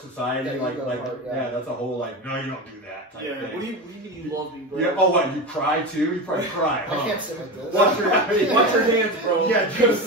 society, that's a whole like, no, you don't do that type thing. What do you mean you love me, bro? Yeah. Oh, what, you cry too? You probably cry. Huh? I can't sit like this. Watch your hands, bro. Yeah, just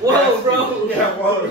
whoa, bro. Yeah, whoa.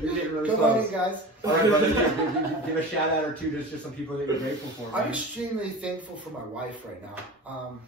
You're getting really Come close. on, guys. All right, brother, give a shout out or two to just some people that you're grateful for. I'm extremely thankful for my wife right now.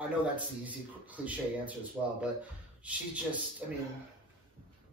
I know that's the easy cliche answer as well, but she just, I mean,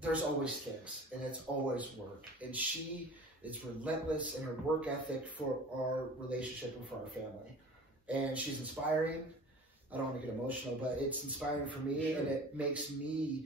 there's always things, and it's always work, and she is relentless in her work ethic for our relationship and for our family, and she's inspiring. I don't want to get emotional, but it's inspiring for me, and it makes me,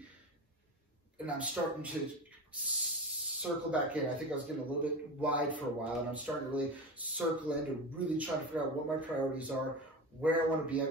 and I'm starting to circle back in. I think I was getting a little bit wide for a while, and I'm starting to really circle in to really try to figure out what my priorities are, where I want to be. I'm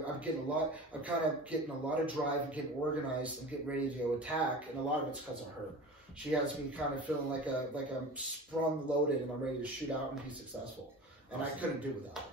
kind of getting a lot of drive and getting organized and getting ready to go attack, and a lot of it's because of her. She has me kind of feeling like I'm sprung loaded and I'm ready to shoot out and be successful, and I couldn't do without her.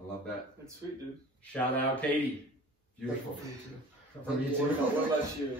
I love that. That's sweet, dude. Shout out Katie. Beautiful. For you too. For me too. What about you?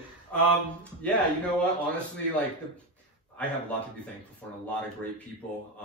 Yeah, you know what? Honestly, like I have a lot to be thankful for and a lot of great people.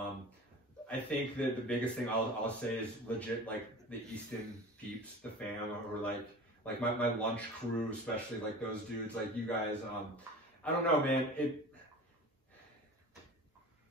I think that the biggest thing I'll say is legit, like the Easton peeps, the fam, or like my lunch crew, especially like those dudes, like you guys. I don't know, man.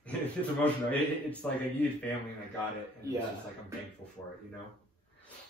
It's emotional. It's like I needed family and I got it, and it's just like I'm thankful for it, you know.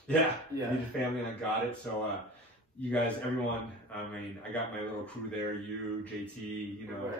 Yeah. I needed family and I got it. So you guys, everyone. I mean, I got my little crew there. You, JT, you know,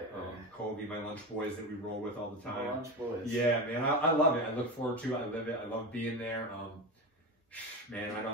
Colby, my lunch boys that we roll with all the time. My lunch boys. Yeah, man. I love it. I look forward to it. I live it. I love being there. Man,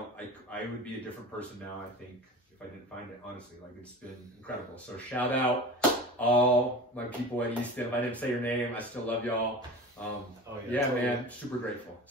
I would be a different person now, I think, if I didn't find it, honestly. Like, it's been incredible. So shout out all my people at Easton. If I didn't say your name, I still love y'all. Yeah, totally. Man, super grateful.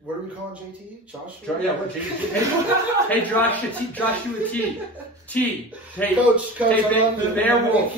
What are we calling JT? Joshua? Yeah, what JT? Hey, Joshua T. Hey, Coach, hey, Bearwolf.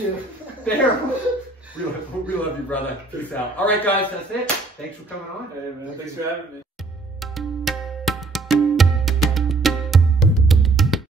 Bearwolf. We love you, brother. Peace out. All right, guys, that's it. Thanks for coming on. Hey, man. Thanks for having me.